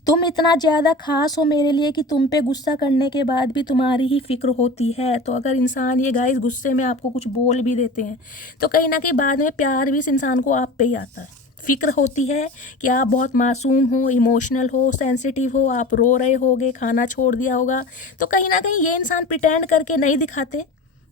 तुम इतना ज़्यादा खास हो मेरे लिए कि तुम पे गुस्सा करने के बाद भी तुम्हारी ही फिक्र होती है। तो अगर इंसान ये गाइस गुस्से में आपको कुछ बोल भी देते हैं, तो कहीं ना कहीं बाद में प्यार भी इस इंसान को आप पे ही आता है। फिक्र होती है कि आप बहुत मासूम हो, इमोशनल हो, सेंसिटिव हो, आप रो रहे होगे, खाना छोड़ दिया होगा। तो कहीं ना कहीं ये इंसान प्रिटेंड करके नहीं दिखाते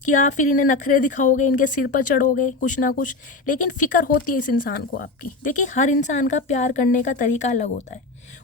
कि आप फिर इन्हें नखरे दिखाओगे, इनके सिर पर चढ़ोगे कुछ ना कुछ, लेकिन फ़िक्र होती है इस इंसान को आपकी। देखिए हर इंसान का प्यार करने का तरीका अलग होता है।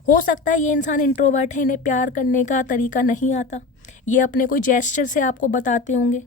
हो सकता है ये इंसान इंट्रोवर्ट है, इन्हें प्यार करने का तरीका नहीं आता, ये अपने कोई जेस्चर से आपको बताते होंगे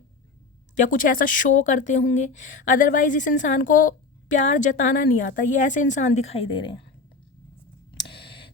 या कुछ ऐसा शो करते होंगे, अदरवाइज़ इस इंसान को प्यार जताना नहीं आता। ये ऐसे इंसान दिखाई दे रहे हैं।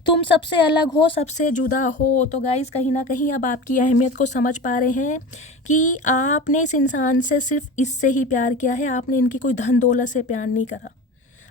तुम सबसे अलग हो, सबसे जुदा हो। तो गाइज़ कहीं ना कहीं अब आपकी अहमियत को समझ पा रहे हैं कि आपने इस इंसान से सिर्फ इससे ही प्यार किया है, आपने इनकी कोई धन दौलत से प्यार नहीं करा।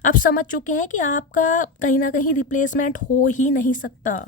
अब समझ चुके हैं कि आपका कहीं ना कहीं रिप्लेसमेंट हो ही नहीं सकता,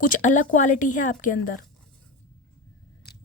कुछ अलग क्वालिटी है आपके अंदर।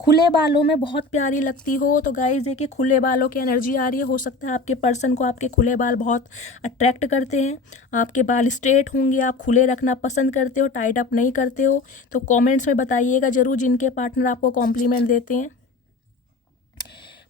खुले बालों में बहुत प्यारी लगती हो। तो गाइस देखिए खुले बालों की एनर्जी आ रही है। हो सकता है आपके पर्सन को आपके खुले बाल बहुत अट्रैक्ट करते हैं, आपके बाल स्ट्रेट होंगे, आप खुले रखना पसंद करते हो, टाइट अप नहीं करते हो। तो कमेंट्स में बताइएगा ज़रूर जिनके पार्टनर आपको कॉम्प्लीमेंट देते हैं।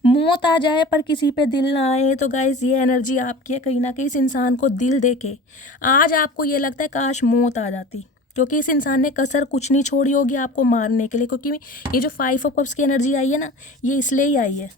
मौत आ जाए पर किसी पे दिल ना आए। तो गाइस ये एनर्जी आपकी है। कहीं ना कहीं इस इंसान को दिल दे के आज आपको ये लगता है काश मौत आ जाती, क्योंकि इस इंसान ने कसर कुछ नहीं छोड़ी होगी आपको मारने के लिए। क्योंकि ये जो 5 ऑफ कप्स की एनर्जी आई है ना, ये इसलिए ही आई है।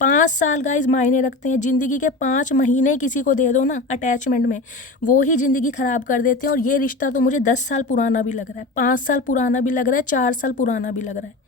5 साल गाइस मायने रखते हैं। ज़िंदगी के 5 महीने किसी को दे दो ना अटैचमेंट में, वो ही ज़िंदगी ख़राब कर देते हैं। और ये रिश्ता तो मुझे 10 साल पुराना भी लग रहा है, 5 साल पुराना भी लग रहा है, 4 साल पुराना भी लग रहा है।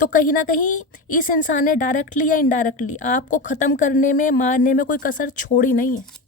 तो कहीं ना कहीं इस इंसान ने डायरेक्टली या इनडायरेक्टली आपको ख़त्म करने में, मारने में कोई कसर छोड़ी नहीं है।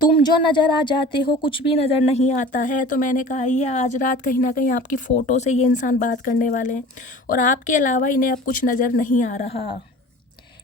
तुम जो नज़र आ जाते हो कुछ भी नज़र नहीं आता है। तो मैंने कहा ही है आज रात कहीं ना कहीं आपकी फ़ोटो से ये इंसान बात करने वाले हैं, और आपके अलावा इन्हें अब कुछ नज़र नहीं आ रहा।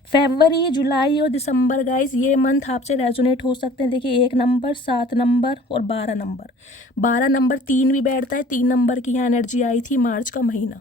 फरवरी, जुलाई और दिसंबर गाइस ये मंथ आपसे रेजोनेट हो सकते हैं। देखिए 1 नंबर, 7 नंबर और 12 नंबर। 12 नंबर 3 भी बैठता है, 3 नंबर की यहाँ एनर्जी आई थी मार्च का महीना।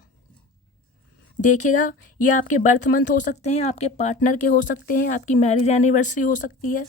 देखिएगा ये आपके बर्थ मंथ हो सकते हैं, आपके पार्टनर के हो सकते हैं, आपकी मैरिज एनिवर्सरी हो सकती है।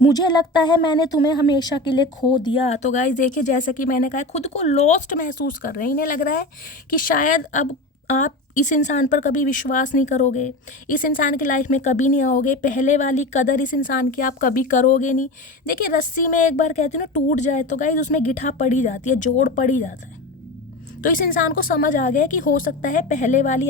मुझे लगता है मैंने तुम्हें हमेशा के लिए खो दिया। तो गाइस देखिए जैसे कि मैंने कहा खुद को लॉस्ट महसूस कर रहे हैं। इन्हें लग रहा है कि शायद अब आप इस इंसान पर कभी विश्वास नहीं करोगे, इस इंसान की लाइफ में कभी नहीं आओगे, पहले वाली कदर इस इंसान की आप कभी करोगे नहीं। देखिए रस्सी में एक बार कहते हैं ना टूट जाए तो गाइस उसमें गिठा पड़ी जाती है, जोड़ पड़ी जाता है। तो इस इंसान को समझ आ गया कि हो सकता है पहले वाली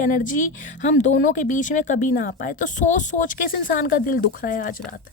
एनर्जी हम दोनों के बीच में कभी ना आ पाए। तो सोच सोच के इस इंसान का दिल दुख रहा है आज रात।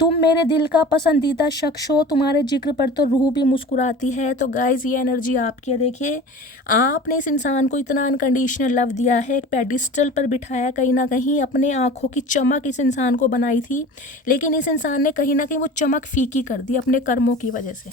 तुम मेरे दिल का पसंदीदा शख्स हो, तुम्हारे जिक्र पर तो रूह भी मुस्कुराती है। तो गाइज ये एनर्जी आपकी है। देखिए आपने इस इंसान को इतना अनकंडीशनल लव दिया है, एक पेडिस्टल पर बिठाया, कहीं ना कहीं अपने आँखों की चमक इस इंसान को बनाई थी, लेकिन इस इंसान ने कहीं ना कहीं वो चमक फीकी कर दी अपने कर्मों की वजह से।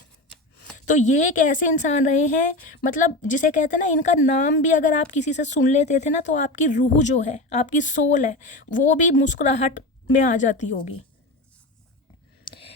तो ये एक ऐसे इंसान रहे हैं, मतलब जिसे कहते हैं ना, इनका नाम भी अगर आप किसी से सुन लेते थे ना तो आपकी रूह जो है, आपकी सोल है, वो भी मुस्कुराहट में आ जाती होगी।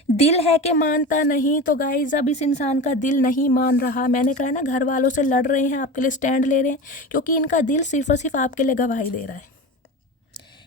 दिल है कि मानता नहीं। तो गाइज अब इस इंसान का दिल नहीं मान रहा। मैंने कहा ना घर वालों से लड़ रहे हैं, आपके लिए स्टैंड ले रहे हैं, क्योंकि इनका दिल सिर्फ और सिर्फ आपके लिए गवाही दे रहा है।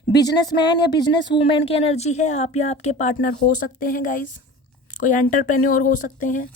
बिजनेसमैन या बिजनेस वूमेन की एनर्जी है। आप या आपके पार्टनर हो सकते हैं गाइज, कोई एंटरप्रेन्योर हो सकते हैं।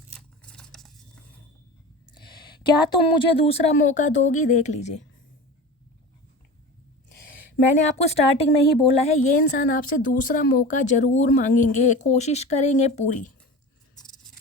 क्या तुम मुझे दूसरा मौका दोगी? देख लीजिए मैंने आपको स्टार्टिंग में ही बोला है ये इंसान आपसे दूसरा मौका ज़रूर मांगेंगे, कोशिश करेंगे पूरी।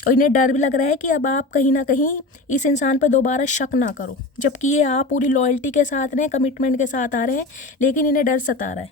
और इन्हें डर भी लग रहा है कि अब आप कहीं ना कहीं इस इंसान पर दोबारा शक ना करो, जबकि ये आप पूरी लॉयल्टी के साथ रहे, कमिटमेंट के साथ आ रहे हैं, लेकिन इन्हें डर सता रहा है।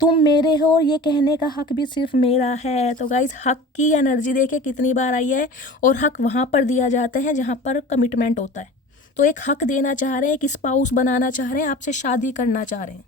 तुम मेरे हो और ये कहने का हक भी सिर्फ मेरा है। तो गाइज हक की एनर्जी देखिए कितनी बार आई है, और हक वहाँ पर दिया जाता है जहाँ पर कमिटमेंट होता है। तो एक हक देना चाह रहे हैं, एक स्पाउस बनाना चाह रहे हैं, आपसे शादी करना चाह रहे हैं।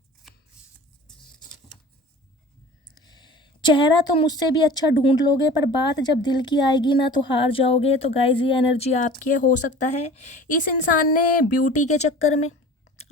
चेहरा तो मुझसे भी अच्छा ढूंढ लोगे, पर बात जब दिल की आएगी ना तो हार जाओगे। तो गाइज ये एनर्जी आपकी है। हो सकता है इस इंसान ने ब्यूटी के चक्कर में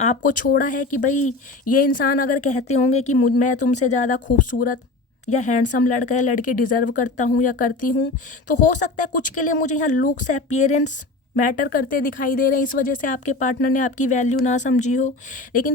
आपको छोड़ा है कि भाई ये इंसान अगर कहते होंगे कि मैं तुमसे ज़्यादा खूबसूरत या हैंडसम लड़का या लड़की डिज़र्व करता हूँ या करती हूँ, तो हो सकता है कुछ के लिए मुझे यहाँ लुक्स, अपीयरेंस मैटर करते दिखाई दे रहे हैं, इस वजह से आपके पार्टनर ने आपकी वैल्यू ना समझी हो। लेकिन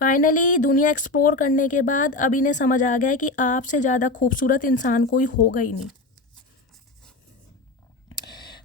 फाइनली दुनिया एक्सप्लोर करने के बाद अब इन्हें समझ आ गया है कि आपसे ज़्यादा खूबसूरत इंसान कोई होगा ही नहीं।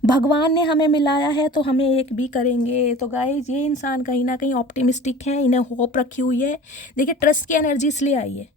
भगवान ने हमें मिलाया है तो हमें एक भी करेंगे। तो गाइज ये इंसान कहीं ना कहीं ऑप्टिमिस्टिक है, इन्हें होप रखी हुई है। देखिए ट्रस्ट की एनर्जी इसलिए आई है,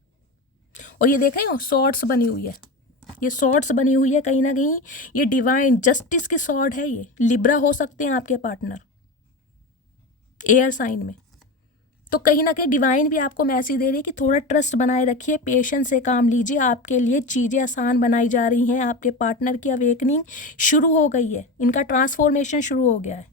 और ये देखें शॉर्ट्स बनी हुई है, ये सॉर्ड्स बनी हुई है, कहीं ना कहीं ये डिवाइन जस्टिस की सॉर्ड है। ये लिब्रा हो सकते हैं आपके पार्टनर, एयर साइन में। तो कहीं ना कहीं डिवाइन भी आपको मैसेज दे रही है कि थोड़ा ट्रस्ट बनाए रखिए, पेशेंस से काम लीजिए, आपके लिए चीज़ें आसान बनाई जा रही हैं। आपके पार्टनर की अवेकनिंग शुरू हो गई है, इनका ट्रांसफॉर्मेशन शुरू हो गया है।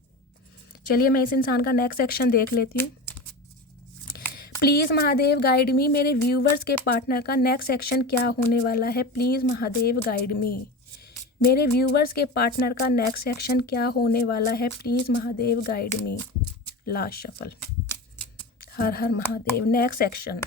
चलिए मैं इस इंसान का नेक्स्ट सेक्शन देख लेती हूँ। प्लीज़ महादेव गाइड मी, मेरे व्यूवर्स के पार्टनर का नेक्स्ट सेक्शन क्या होने वाला है। प्लीज़ महादेव गाइड मी, मेरे व्यूवर्स के पार्टनर का नेक्स्ट सेक्शन क्या होने वाला है। Please Mahadev guide me. Last shuffle. हर हर Mahadev. Next section,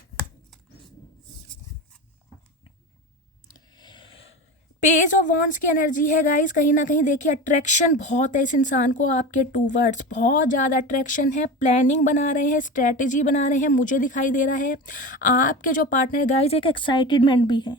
page of wands की एनर्जी है गाइस। कहीं ना कहीं देखिए अट्रैक्शन बहुत है इस इंसान को आपके टूवर्ड्स, बहुत ज़्यादा अट्रैक्शन है। प्लानिंग बना रहे हैं, स्ट्रैटेजी बना रहे हैं, मुझे दिखाई दे रहा है। आपके जो पार्टनर गाइस एक एक्साइटेडमेंट भी है,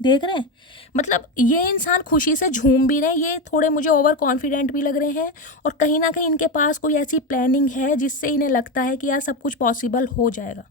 देख रहे हैं, मतलब ये इंसान खुशी से झूम भी रहे हैं, ये थोड़े मुझे ओवर कॉन्फिडेंट भी लग रहे हैं। और कहीं ना कहीं इनके पास कोई ऐसी प्लानिंग है जिससे इन्हें लगता है कि यार सब कुछ पॉसिबल हो जाएगा।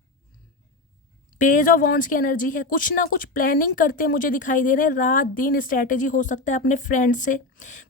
पेज ऑफ वॉन्ड्स की एनर्जी है, कुछ ना कुछ प्लानिंग करते मुझे दिखाई दे रहे हैं। रात दिन स्ट्रैटेजी, हो सकता है अपने फ्रेंड से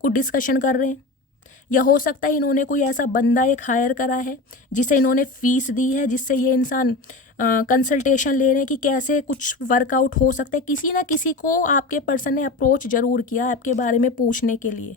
कुछ डिस्कशन कर रहे हैं, या हो सकता है इन्होंने कोई ऐसा बंदा एक हायर करा है जिसे इन्होंने फीस दी है, जिससे ये इंसान कंसल्टेशन ले रहे हैं कि कैसे कुछ वर्कआउट हो सकता है। किसी ना किसी को आपके पर्सन ने अप्रोच ज़रूर किया आपके बारे में पूछने के लिए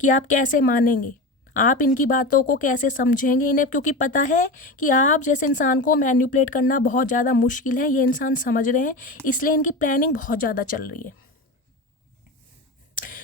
कि आप कैसे मानेंगे, आप इनकी बातों को कैसे समझेंगे। इन्हें क्योंकि पता है कि आप जैसे इंसान को मैनिपुलेट करना बहुत ज़्यादा मुश्किल है, ये इंसान समझ रहे हैं, इसलिए इनकी प्लानिंग बहुत ज़्यादा चल रही है।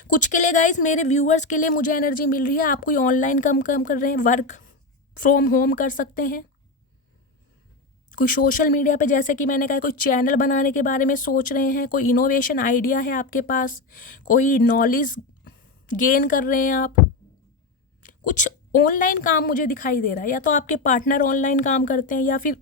कुछ के लिए गाइस, मेरे व्यूअर्स के लिए मुझे एनर्जी मिल रही है, आप कोई ऑनलाइन काम कर रहे हैं, वर्क फ्रॉम होम कर सकते हैं, कोई सोशल मीडिया पे जैसे कि मैंने कहा कोई चैनल बनाने के बारे में सोच रहे हैं, कोई इनोवेशन आइडिया है आपके पास, कोई नॉलेज गेन कर रहे हैं आप, कुछ ऑनलाइन काम मुझे दिखाई दे रहा है। या तो आपके पार्टनर ऑनलाइन काम करते हैं या फिर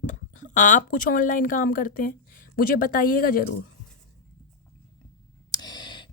आप कुछ ऑनलाइन काम करते हैं, मुझे बताइएगा ज़रूर।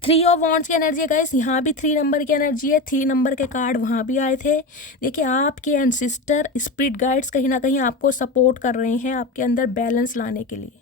3 ऑफ वॉन्ड्स की एनर्जी है गाइस, यहाँ भी 3 नंबर की एनर्जी है, 3 नंबर के कार्ड वहाँ भी आए थे। देखिए आपके एंसिस्टर स्पिरिट गाइड्स कहीं ना कहीं आपको सपोर्ट कर रहे हैं आपके अंदर बैलेंस लाने के लिए।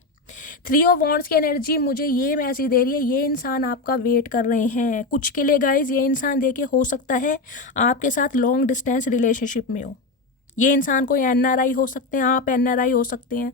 3 ऑफ वॉन्ड्स की एनर्जी मुझे ये मैसेज दे रही है, ये इंसान आपका वेट कर रहे हैं। कुछ के लिए गाइस ये इंसान देखिए हो सकता है आपके साथ लॉन्ग डिस्टेंस रिलेशनशिप में हो। ये इंसान कोई NRI हो सकते हैं, आप NRI हो सकते हैं।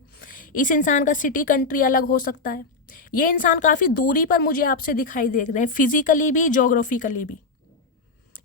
इस इंसान का सिटी कंट्री अलग हो सकता है। ये इंसान काफ़ी दूरी पर मुझे आपसे दिखाई दे रहे हैं, फिजिकली भी जोग्राफिकली भी,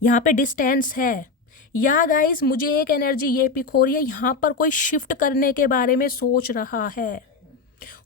यहाँ पे डिस्टेंस है। या गाइस मुझे एक एनर्जी ये पिक हो रही है, यहाँ पर कोई शिफ्ट करने के बारे में सोच रहा है।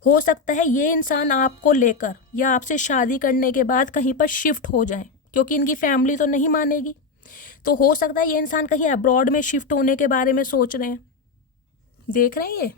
हो सकता है ये इंसान आपको लेकर या आपसे शादी करने के बाद कहीं पर शिफ्ट हो जाए, क्योंकि इनकी फैमिली तो नहीं मानेगी। तो हो सकता है ये इंसान कहीं अब्रॉड में शिफ्ट होने के बारे में सोच रहे हैं, देख रहे हैं ये।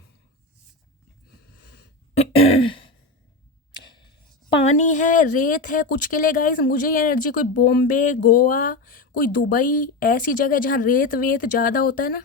पानी है, रेत है, कुछ के लिए गाइस मुझे ये एनर्जी कोई बॉम्बे, गोवा, कोई दुबई, ऐसी जगह जहाँ रेत वेत ज़्यादा होता है ना,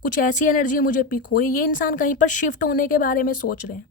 कुछ ऐसी एनर्जी मुझे पिक हो रही है। ये इंसान कहीं पर शिफ्ट होने के बारे में सोच रहे हैं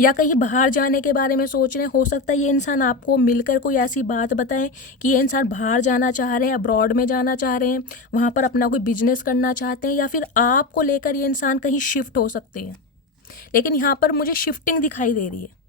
या कहीं बाहर जाने के बारे में सोच रहे हैं। हो सकता है ये इंसान आपको मिलकर कोई ऐसी बात बताएं कि ये इंसान बाहर जाना चाह रहे हैं, अब्रॉड में जाना चाह रहे हैं, वहाँ पर अपना कोई बिजनेस करना चाहते हैं, या फिर आपको लेकर ये इंसान कहीं शिफ्ट हो सकते हैं। लेकिन यहाँ पर मुझे शिफ्टिंग दिखाई दे रही है,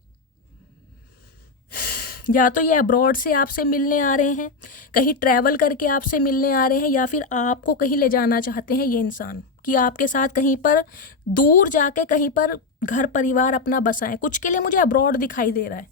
या तो ये अब्रॉड से आपसे मिलने आ रहे हैं, कहीं ट्रैवल करके आपसे मिलने आ रहे हैं, या फिर आपको कहीं ले जाना चाहते हैं ये इंसान कि आपके साथ कहीं पर दूर जाके कहीं पर घर परिवार अपना बसाएं। कुछ के लिए मुझे अब्रॉड दिखाई दे रहा है,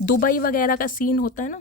दुबई वगैरह का सीन होता है ना।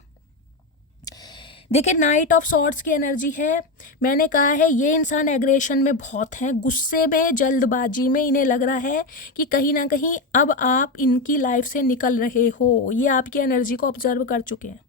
देखिए नाइट ऑफ सॉर्ड्स की एनर्जी है, मैंने कहा है ये इंसान एग्रेशन में बहुत हैं, गुस्से में, जल्दबाजी में। इन्हें लग रहा है कि कहीं ना कहीं अब आप इनकी लाइफ से निकल रहे हो, ये आपकी एनर्जी को ऑब्जर्व कर चुके हैं।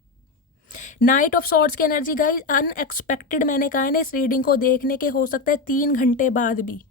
नाइट ऑफ सॉर्ड्स की एनर्जी गाइस अनएक्सपेक्टेड, मैंने कहा है ना इस रीडिंग को देखने के हो सकता है 3 घंटे बाद भी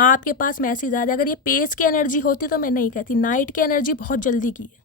आपके पास मैसेज आ जाए। अगर ये पेज की एनर्जी होती तो मैं नहीं कहती, नाइट की एनर्जी बहुत जल्दी की है,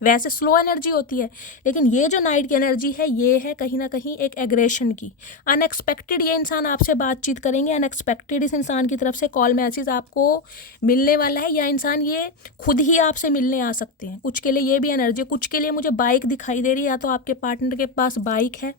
वैसे स्लो एनर्जी होती है, लेकिन ये जो नाइट की एनर्जी है ये है कहीं ना कहीं एक एग्रेशन की। अनएक्सपेक्टेड ये इंसान आपसे बातचीत करेंगे, अनएक्सपेक्टेड इस इंसान की तरफ से कॉल मैसेज आपको मिलने वाला है, या इंसान ये खुद ही आपसे मिलने आ सकते हैं। कुछ के लिए ये भी एनर्जी, कुछ के लिए मुझे बाइक दिखाई दे रही है, या तो आपके पार्टनर के पास बाइक है,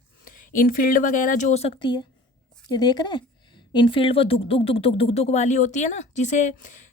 इनफील्ड वगैरह जो हो सकती है, ये देख रहे हैं इनफील्ड, वो धुक धुक धुक धुक धुक धुक वाली होती है ना,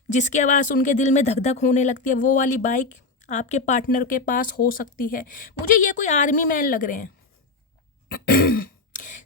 जिसके आवाज़ उनके दिल में धक धक होने लगती है, वो वाली बाइक आपके पार्टनर के पास हो सकती है। मुझे ये कोई आर्मी मैन लग रहे हैं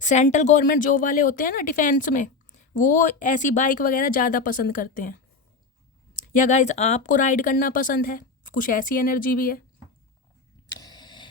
सेंट्रल गवर्नमेंट जॉब वाले होते हैं ना डिफेंस में, वो ऐसी बाइक वगैरह ज़्यादा पसंद करते हैं। या गाइज आपको राइड करना पसंद है, कुछ ऐसी एनर्जी भी है।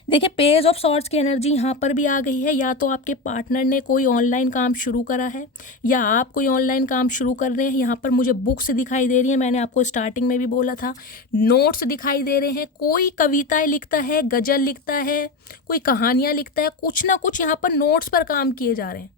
देखिए पेज ऑफ सॉर्ड्स की एनर्जी यहाँ पर भी आ गई है। या तो आपके पार्टनर ने कोई ऑनलाइन काम शुरू करा है या आप कोई ऑनलाइन काम शुरू कर रहे हैं। यहाँ पर मुझे बुक्स दिखाई दे रही है, मैंने आपको स्टार्टिंग में भी बोला था। नोट्स दिखाई दे रहे हैं, कोई कविताएं लिखता है, गज़ल लिखता है, कोई कहानियाँ लिखता है, कुछ ना कुछ यहाँ पर नोट्स पर काम किए जा रहे हैं।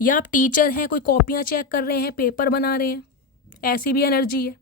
या आप टीचर हैं, कोई कॉपियाँ चेक कर रहे हैं, पेपर बना रहे हैं, ऐसी भी एनर्जी है।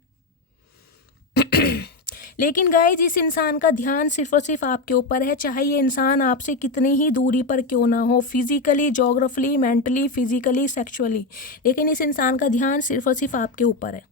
लेकिन गाइज इस इंसान का ध्यान सिर्फ और सिर्फ आपके ऊपर है, चाहे ये इंसान आपसे कितनी ही दूरी पर क्यों ना हो, physically, geographically, mentally, physically, sexually, लेकिन इस इंसान का ध्यान सिर्फ और सिर्फ आपके ऊपर है।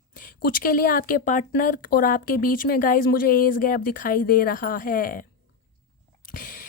कुछ के लिए आपके पार्टनर और आपके बीच में गाइज मुझे एज गैप दिखाई दे रहा है।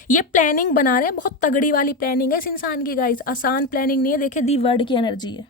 ये प्लानिंग बना रहे हैं, बहुत तगड़ी वाली प्लानिंग है इस इंसान की गाइज, आसान प्लानिंग नहीं है। देखिए दी वर्ड की एनर्जी है।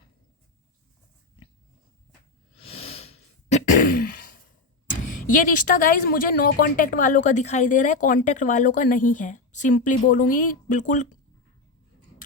ये रिश्ता गाइज मुझे नो कांटेक्ट वालों का दिखाई दे रहा है, कांटेक्ट वालों का नहीं है। सिंपली बोलूँगी, बिल्कुल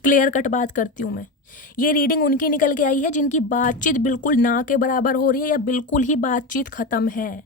क्लियर कट बात करती हूँ मैं। ये रीडिंग उनकी निकल के आई है जिनकी बातचीत बिल्कुल ना के बराबर हो रही है या बिल्कुल ही बातचीत ख़त्म है।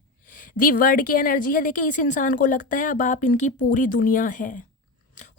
दी वर्ड की एनर्जी है। देखिए इस इंसान को लगता है अब आप इनकी पूरी दुनिया है।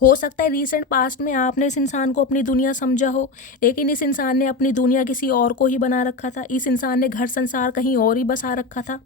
हो सकता है रीसेंट पास्ट में आपने इस इंसान को अपनी दुनिया समझा हो, लेकिन इस इंसान ने अपनी दुनिया किसी और को ही बना रखा था। इस इंसान ने घर संसार कहीं और ही बसा रखा था,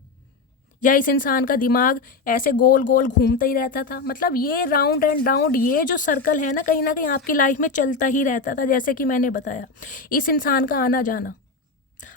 या इस इंसान का दिमाग ऐसे गोल गोल घूमता ही रहता था। मतलब ये राउंड एंड राउंड, ये जो सर्कल है ना कहीं आपकी लाइफ में चलता ही रहता था। जैसे कि मैंने बताया, इस इंसान का आना जाना,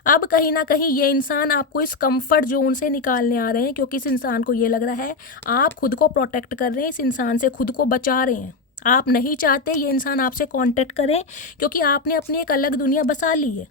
अब कहीं ना कहीं ये इंसान आपको इस कंफर्ट जोन से निकालने आ रहे हैं, क्योंकि इस इंसान को ये लग रहा है आप खुद को प्रोटेक्ट कर रहे हैं, इस इंसान से खुद को बचा रहे हैं। आप नहीं चाहते ये इंसान आपसे कांटेक्ट करें, क्योंकि आपने अपनी एक अलग दुनिया बसा ली है,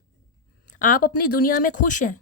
आप अपनी दुनिया में खुश हैं।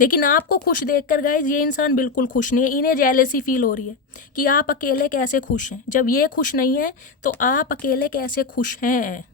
लेकिन आपको खुश देखकर गाइज ये इंसान बिल्कुल खुश नहीं है। इन्हें जेलसी फील हो रही है कि आप अकेले कैसे खुश हैं। जब ये खुश नहीं है तो आप अकेले कैसे खुश हैं।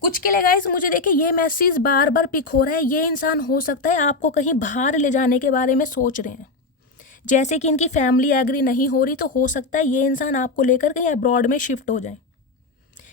कुछ के लिए गाइज मुझे देखिए ये मैसेज बार बार पिक हो रहा है। ये इंसान हो सकता है आपको कहीं बाहर ले जाने के बारे में सोच रहे हैं। जैसे कि इनकी फैमिली एग्री नहीं हो रही, तो हो सकता है ये इंसान आपको लेकर कहीं अब्रॉड में शिफ्ट हो जाए,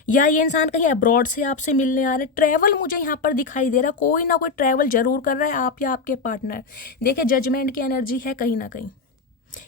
या ये इंसान कहीं अब्रॉड से आपसे मिलने आ रहे। ट्रैवल मुझे यहाँ पर दिखाई दे रहा, कोई ना कोई ट्रैवल जरूर कर रहा है आप या आपके पार्टनर। देखिए जजमेंट की एनर्जी है कहीं ना कहीं।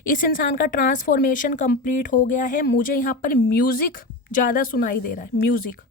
इस इंसान का ट्रांसफॉर्मेशन कंप्लीट हो गया है। मुझे यहाँ पर म्यूजिक ज़्यादा सुनाई दे रहा है। म्यूजिक,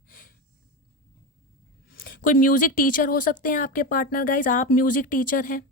कोई म्यूजिक टीचर हो सकते हैं आपके पार्टनर गाइज। आप म्यूजिक टीचर हैं,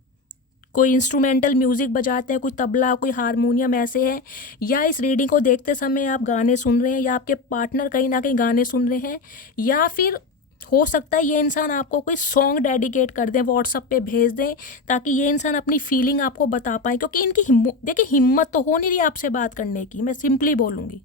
कोई इंस्ट्रूमेंटल म्यूज़िक बजाते हैं, कोई तबला, कोई हारमोनियम ऐसे है। या इस रीडिंग को देखते समय आप गाने सुन रहे हैं, या आपके पार्टनर कहीं ना कहीं गाने सुन रहे हैं, या फिर हो सकता है ये इंसान आपको कोई सॉन्ग डेडिकेट कर दें, व्हाट्सएप पे भेज दें, ताकि ये इंसान अपनी फीलिंग आपको बता पाए। क्योंकि इनकी देखिए हिम्मत तो हो नहीं रही आपसे बात करने की, मैं सिंपली बोलूँगी।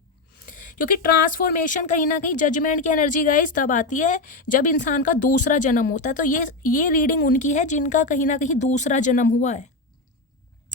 क्योंकि ट्रांसफॉर्मेशन कहीं ना कहीं, जजमेंट की एनर्जी गाइज तब आती है जब इंसान का दूसरा जन्म होता है। तो ये रीडिंग उनकी है जिनका कहीं ना कहीं दूसरा जन्म हुआ है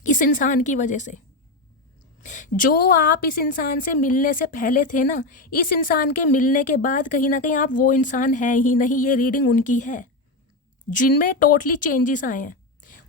इस इंसान की वजह से। जो आप इस इंसान से मिलने से पहले थे ना, इस इंसान के मिलने के बाद कहीं ना कहीं आप वो इंसान हैं ही नहीं। ये रीडिंग उनकी है जिनमें टोटली चेंजेस आए हैं।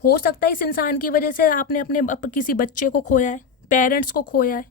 हो सकता है इस इंसान की वजह से आपने अपने किसी बच्चे को खोया है, पेरेंट्स को खोया है,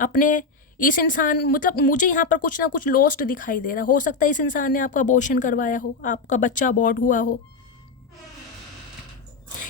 अपने इस इंसान, मतलब मुझे यहाँ पर कुछ ना कुछ लॉस्ट दिखाई दे रहा। हो सकता है इस इंसान ने आपका अबॉर्शन करवाया हो, आपका बच्चा अबॉर्ट हुआ हो,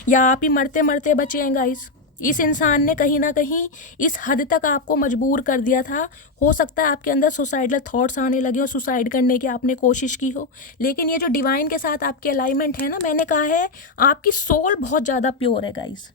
या आप ही मरते मरते बचे हैं गाइस। इस इंसान ने कहीं ना कहीं इस हद तक आपको मजबूर कर दिया था। हो सकता है आपके अंदर सुसाइडल थॉट्स आने लगे हो, सुसाइड करने की आपने कोशिश की हो। लेकिन ये जो डिवाइन के साथ आपकी अलाइनमेंट है ना, मैंने कहा है आपकी सोल बहुत ज़्यादा प्योर है गाइस।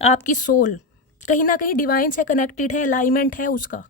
आपकी सोल कहीं ना कहीं डिवाइन से कनेक्टेड है, अलाइनमेंट है उसका।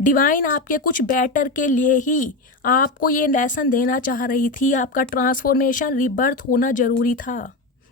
डिवाइन आपके कुछ बेटर के लिए ही आपको ये लेसन देना चाह रही थी। आपका ट्रांसफॉर्मेशन, रिबर्थ होना ज़रूरी था,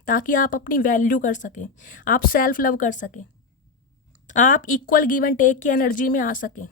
ताकि आप अपनी वैल्यू कर सकें, आप सेल्फ लव कर सकें, आप इक्वल गिव एंड टेक की एनर्जी में आ सकें।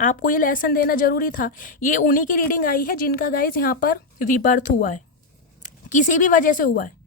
आपको ये लेसन देना ज़रूरी था। ये उन्हीं की रीडिंग आई है जिनका गाइस यहाँ पर रिबर्थ हुआ है, किसी भी वजह से हुआ है।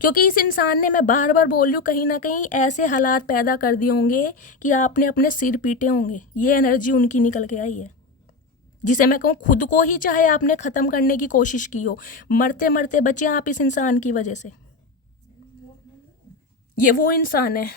क्योंकि इस इंसान ने, मैं बार बार बोल रही हूँ, कहीं ना कहीं ऐसे हालात पैदा कर दिए होंगे कि आपने अपने सिर पीटे होंगे। ये एनर्जी उनकी निकल के आई है। जिसे मैं कहूँ खुद को ही चाहे आपने ख़त्म करने की कोशिश की हो, मरते मरते बचे आप इस इंसान की वजह से। ये वो इंसान है।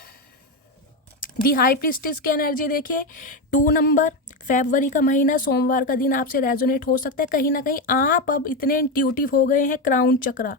दी हाई प्रीस्टेस की एनर्जी देखिए, 2 नंबर, फरवरी का महीना, सोमवार का दिन आपसे रेजोनेट हो सकता है। कहीं ना कहीं आप अब इतने इंट्यूटिव हो गए हैं। क्राउन चक्रा,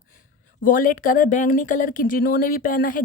वॉलेट कलर बैंगनी कलर की, जिन्होंने भी पहना है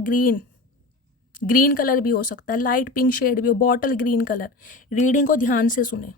ग्रीन कलर भी हो सकता है, लाइट पिंक शेड भी हो, बॉटल ग्रीन कलर। रीडिंग को ध्यान से सुने।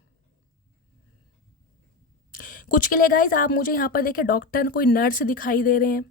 कुछ के लिए गाइज आप मुझे यहाँ पर देखिए डॉक्टर, कोई नर्स दिखाई दे रहे हैं,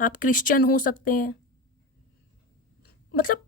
आप क्रिश्चियन हो सकते हैं, मतलब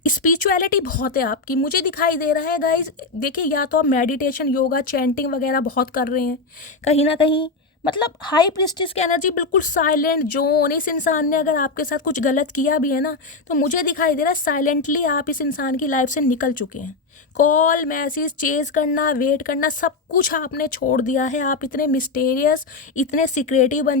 स्पिरिचुअलिटी बहुत है आपकी, मुझे दिखाई दे रहा है गाइज। देखिए या तो आप मेडिटेशन, योगा, चैंटिंग वगैरह बहुत कर रहे हैं कहीं ना कहीं, मतलब हाई प्रीस्टिस की एनर्जी बिल्कुल साइलेंट जोन। इस इंसान ने अगर आपके साथ कुछ गलत किया भी है ना, तो मुझे दिखाई दे रहा है साइलेंटली आप इस इंसान की लाइफ से निकल चुके हैं। कॉल, मैसेज, चेज करना, वेट करना, सब कुछ आपने छोड़ दिया है। आप इतने मिस्टेरियस, इतने सीक्रेटिव बन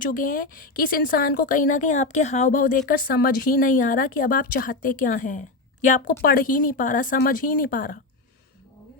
चुके हैं कि इस इंसान को कहीं ना कहीं आपके हाव भाव देखकर समझ ही नहीं आ रहा कि अब आप चाहते क्या हैं। या आपको पढ़ ही नहीं पा रहा, समझ ही नहीं पा रहा,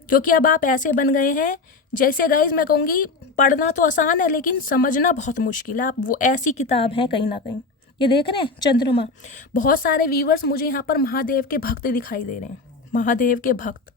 क्योंकि अब आप ऐसे बन गए हैं जैसे गाइज मैं कहूँगी पढ़ना तो आसान है लेकिन समझना बहुत मुश्किल है। आप वो ऐसी किताब है कहीं ना कहीं। ये देख रहे हैं चंद्रमा, बहुत सारे व्यूवर्स मुझे यहाँ पर महादेव के भक्त दिखाई दे रहे हैं, महादेव के भक्त।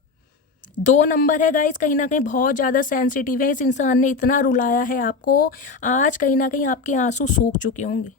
2 नंबर है गाइज, कहीं ना कहीं बहुत ज़्यादा सेंसिटिव है। इस इंसान ने इतना रुलाया है आपको, आज कहीं ना कहीं आपके आंसू सूख चुके होंगे,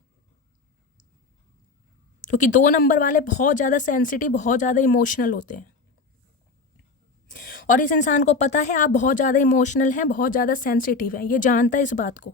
क्योंकि 2 नंबर वाले बहुत ज़्यादा सेंसिटिव, बहुत ज़्यादा इमोशनल होते हैं। और इस इंसान को पता है आप बहुत ज़्यादा इमोशनल हैं, बहुत ज़्यादा सेंसिटिव हैं, ये जानता है इस बात को।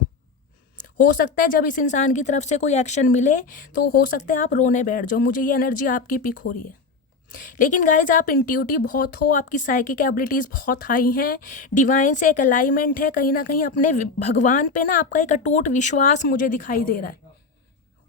हो सकता है जब इस इंसान की तरफ से कोई एक्शन मिले तो हो सकता है आप रोने बैठ जाओ, मुझे ये एनर्जी आपकी पिक हो रही है। लेकिन गाइज आप इंट्यूटिव बहुत हो, आपकी साइकिक एबिलिटीज़ बहुत हाई हैं, डिवाइन से एक अलाइनमेंट है, कहीं ना कहीं अपने भगवान पे ना आपका एक अटूट विश्वास मुझे दिखाई दे रहा है।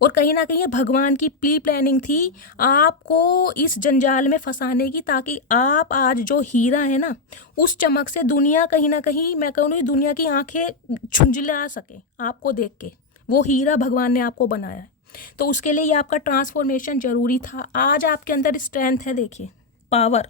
और कहीं ना कहीं ये भगवान की प्री प्लानिंग थी आपको इस जंजाल में फंसाने की, ताकि आप आज जो हीरा है ना, उस चमक से दुनिया कहीं ना कहीं मैं कहूँगी दुनिया की आंखें झुंझला सके आपको देख के। वो हीरा भगवान ने आपको बनाया है, तो उसके लिए ये आपका ट्रांसफॉर्मेशन जरूरी था। आज आपके अंदर स्ट्रेंथ है, देखिए पावर।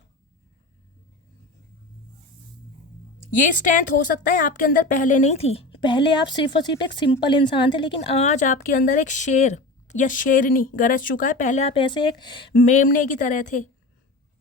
ये स्ट्रेंथ हो सकता है आपके अंदर पहले नहीं थी, पहले आप सिर्फ और सिर्फ एक सिंपल इंसान थे, लेकिन आज आपके अंदर एक शेर या शेरनी गरज चुका है। पहले आप ऐसे एक मेमने की तरह थे,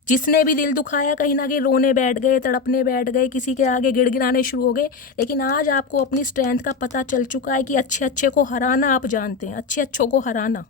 जिसने भी दिल दुखाया कहीं ना कहीं रोने बैठ गए, तड़पने बैठ गए, किसी के आगे गिड़गिड़ाने शुरू हो गए। लेकिन आज आपको अपनी स्ट्रेंथ का पता चल चुका है कि अच्छे अच्छे को हराना आप जानते हैं, अच्छे अच्छों को हराना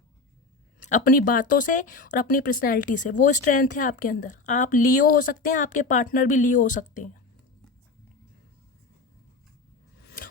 अपनी बातों से और अपनी पर्सनैलिटी से, वो स्ट्रेंथ है आपके अंदर। आप लियो हो सकते हैं, आपके पार्टनर भी लियो हो सकते हैं।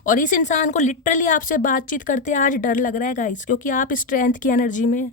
और इस इंसान को लिटरली आपसे बातचीत करते आज डर लग रहा है गाइस, क्योंकि आप स्ट्रेंथ की एनर्जी में।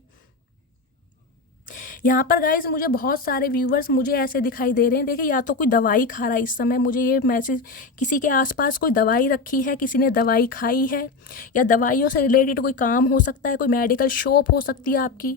यहाँ पर गाइस मुझे बहुत सारे व्यूवर्स मुझे ऐसे दिखाई दे रहे हैं, देखिए या तो कोई दवाई खा रहा है इस समय, मुझे ये मैसेज, किसी के आसपास कोई दवाई रखी है, किसी ने दवाई खाई है, या दवाइयों से रिलेटेड कोई काम हो सकता है, कोई मेडिकल शॉप हो सकती है आपकी,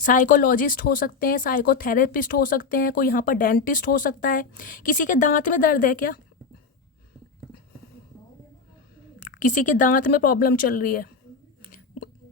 साइकोलॉजिस्ट हो सकते हैं, साइकोथेरेपिस्ट हो सकते हैं, कोई यहाँ पर डेंटिस्ट हो सकता है। किसी के दांत में दर्द है क्या? किसी के दांत में प्रॉब्लम चल रही है,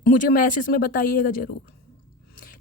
मुझे मैसेज में बताइएगा ज़रूर।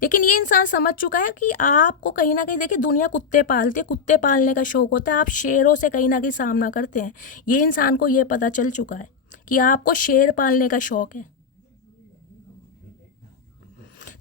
लेकिन ये इंसान समझ चुका है कि आपको कहीं ना कहीं, देखिए दुनिया कुत्ते पालती है, कुत्ते पालने का शौक होता है, आप शेरों से कहीं ना कहीं सामना करते हैं। ये इंसान को ये पता चल चुका है कि आपको शेर पालने का शौक है।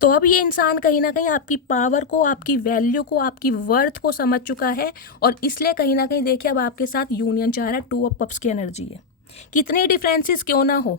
तो अब ये इंसान कहीं ना कहीं आपकी पावर को, आपकी वैल्यू को, आपकी वर्थ को समझ चुका है, और इसलिए कहीं ना कहीं देखिए अब आपके साथ यूनियन चाह रहा है। 2 ऑफ कप्स की एनर्जी है। कितने डिफरेंसेस क्यों ना हो,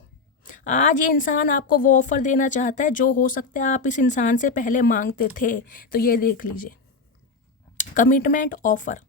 आज ये इंसान आपको वो ऑफ़र देना चाहता है जो हो सकता है आप इस इंसान से पहले मांगते थे। तो ये देख लीजिए, कमिटमेंट ऑफ़र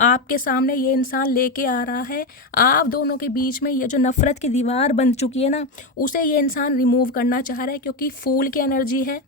आपके सामने ये इंसान लेके आ रहा है। आप दोनों के बीच में ये जो नफ़रत की दीवार बन चुकी है ना, उसे ये इंसान रिमूव करना चाह रहा है, क्योंकि फूल की एनर्जी है,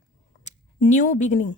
न्यू बिगनिंग,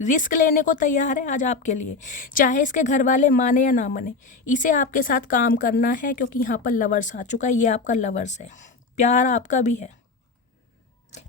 रिस्क लेने को तैयार है आज आपके लिए, चाहे इसके घर वाले माने या ना माने, इसे आपके साथ काम करना है। क्योंकि यहाँ पर लवर्स आ चुका है, ये आपका लवर्स है, प्यार आपका भी है।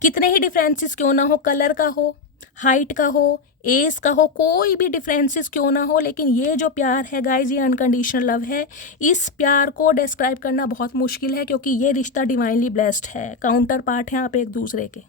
कितने ही डिफरेंसेस क्यों ना हो, कलर का हो, हाइट का हो, एज का हो, कोई भी डिफरेंसेस क्यों ना हो, लेकिन ये जो प्यार है गाइज, ये अनकंडीशनल लव है। इस प्यार को डिस्क्राइब करना बहुत मुश्किल है, क्योंकि ये रिश्ता डिवाइनली ब्लेस्ड है, काउंटर पार्ट हैं आप एक दूसरे के।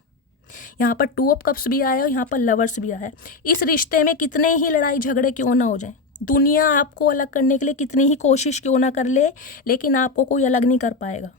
यहाँ पर 2 ऑफ कप्स भी आया और यहाँ पर लवर्स भी आया है। इस रिश्ते में कितने ही लड़ाई झगड़े क्यों ना हो जाएं, दुनिया आपको अलग करने के लिए कितनी ही कोशिश क्यों ना कर ले, लेकिन आपको कोई अलग नहीं कर पाएगा।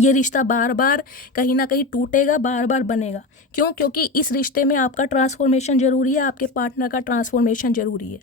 ये रिश्ता बार बार कहीं ना कहीं टूटेगा, बार बार बनेगा। क्यों? क्योंकि इस रिश्ते में आपका ट्रांसफॉर्मेशन ज़रूरी है, आपके पार्टनर का ट्रांसफॉर्मेशन ज़रूरी है।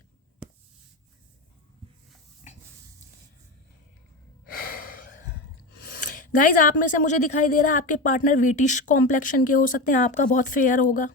गाइज, आप में से मुझे दिखाई दे रहा है आपके पार्टनर ब्रिटिश कॉम्प्लेक्शन के हो सकते हैं, आपका बहुत फेयर होगा,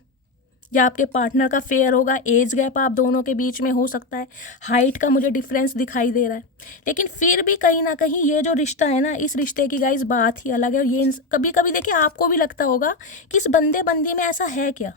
या आपके पार्टनर का फेयर होगा। एज गैप आप दोनों के बीच में हो सकता है, हाइट का मुझे डिफरेंस दिखाई दे रहा है। लेकिन फिर भी कहीं ना कहीं ये जो रिश्ता है ना, इस रिश्ते की गाइज बात ही अलग है। और ये कभी कभी देखिए आपको भी लगता होगा कि इस बंदे बंदी में ऐसा है क्या,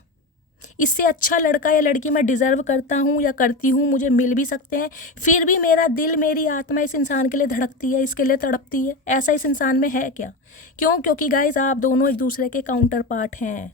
इससे अच्छा लड़का या लड़की मैं डिज़र्व करता हूँ या करती हूँ, मुझे मिल भी सकते हैं, फिर भी मेरा दिल, मेरी आत्मा इस इंसान के लिए धड़कती है, इसके लिए तड़पती है। ऐसा इस इंसान में है क्या? क्यों? क्योंकि गाइज आप दोनों एक दूसरे के काउंटर पार्ट हैं।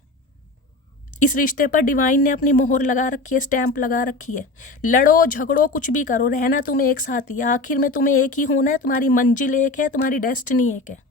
इस रिश्ते पर डिवाइन ने अपनी मोहर लगा रखी है, स्टैंप लगा रखी है। लड़ो झगड़ो कुछ भी करो, रहना तुम्हें एक साथ ही, आखिर में तुम्हें एक ही होना है। तुम्हारी मंजिल एक है, तुम्हारी डेस्टिनी एक है।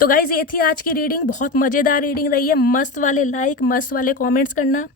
तो गाइज ये थी आज की रीडिंग, बहुत मज़ेदार रीडिंग रही है। मस्त वाले लाइक, मस्त वाले कमेंट्स करना।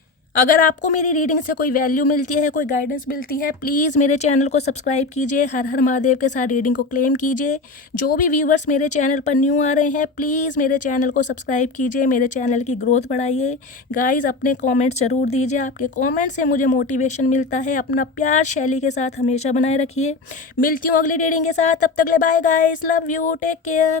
अगर आपको मेरी रीडिंग से कोई वैल्यू मिलती है, कोई गाइडेंस मिलती है, प्लीज़ मेरे चैनल को सब्सक्राइब कीजिए, हर हर महादेव के साथ रीडिंग को क्लेम कीजिए। जो भी व्यूवर्स मेरे चैनल पर न्यू आ रहे हैं, प्लीज़ मेरे चैनल को सब्सक्राइब कीजिए, मेरे चैनल की ग्रोथ बढ़ाइए। गाइज़ अपने कमेंट्स ज़रूर दीजिए, आपके कमेंट से मुझे मोटिवेशन मिलता है। अपना प्यार शैली के साथ हमेशा बनाए रखिए। मिलती हूँ अगली रीडिंग के साथ, तब तक ले bye guys, love you, take care.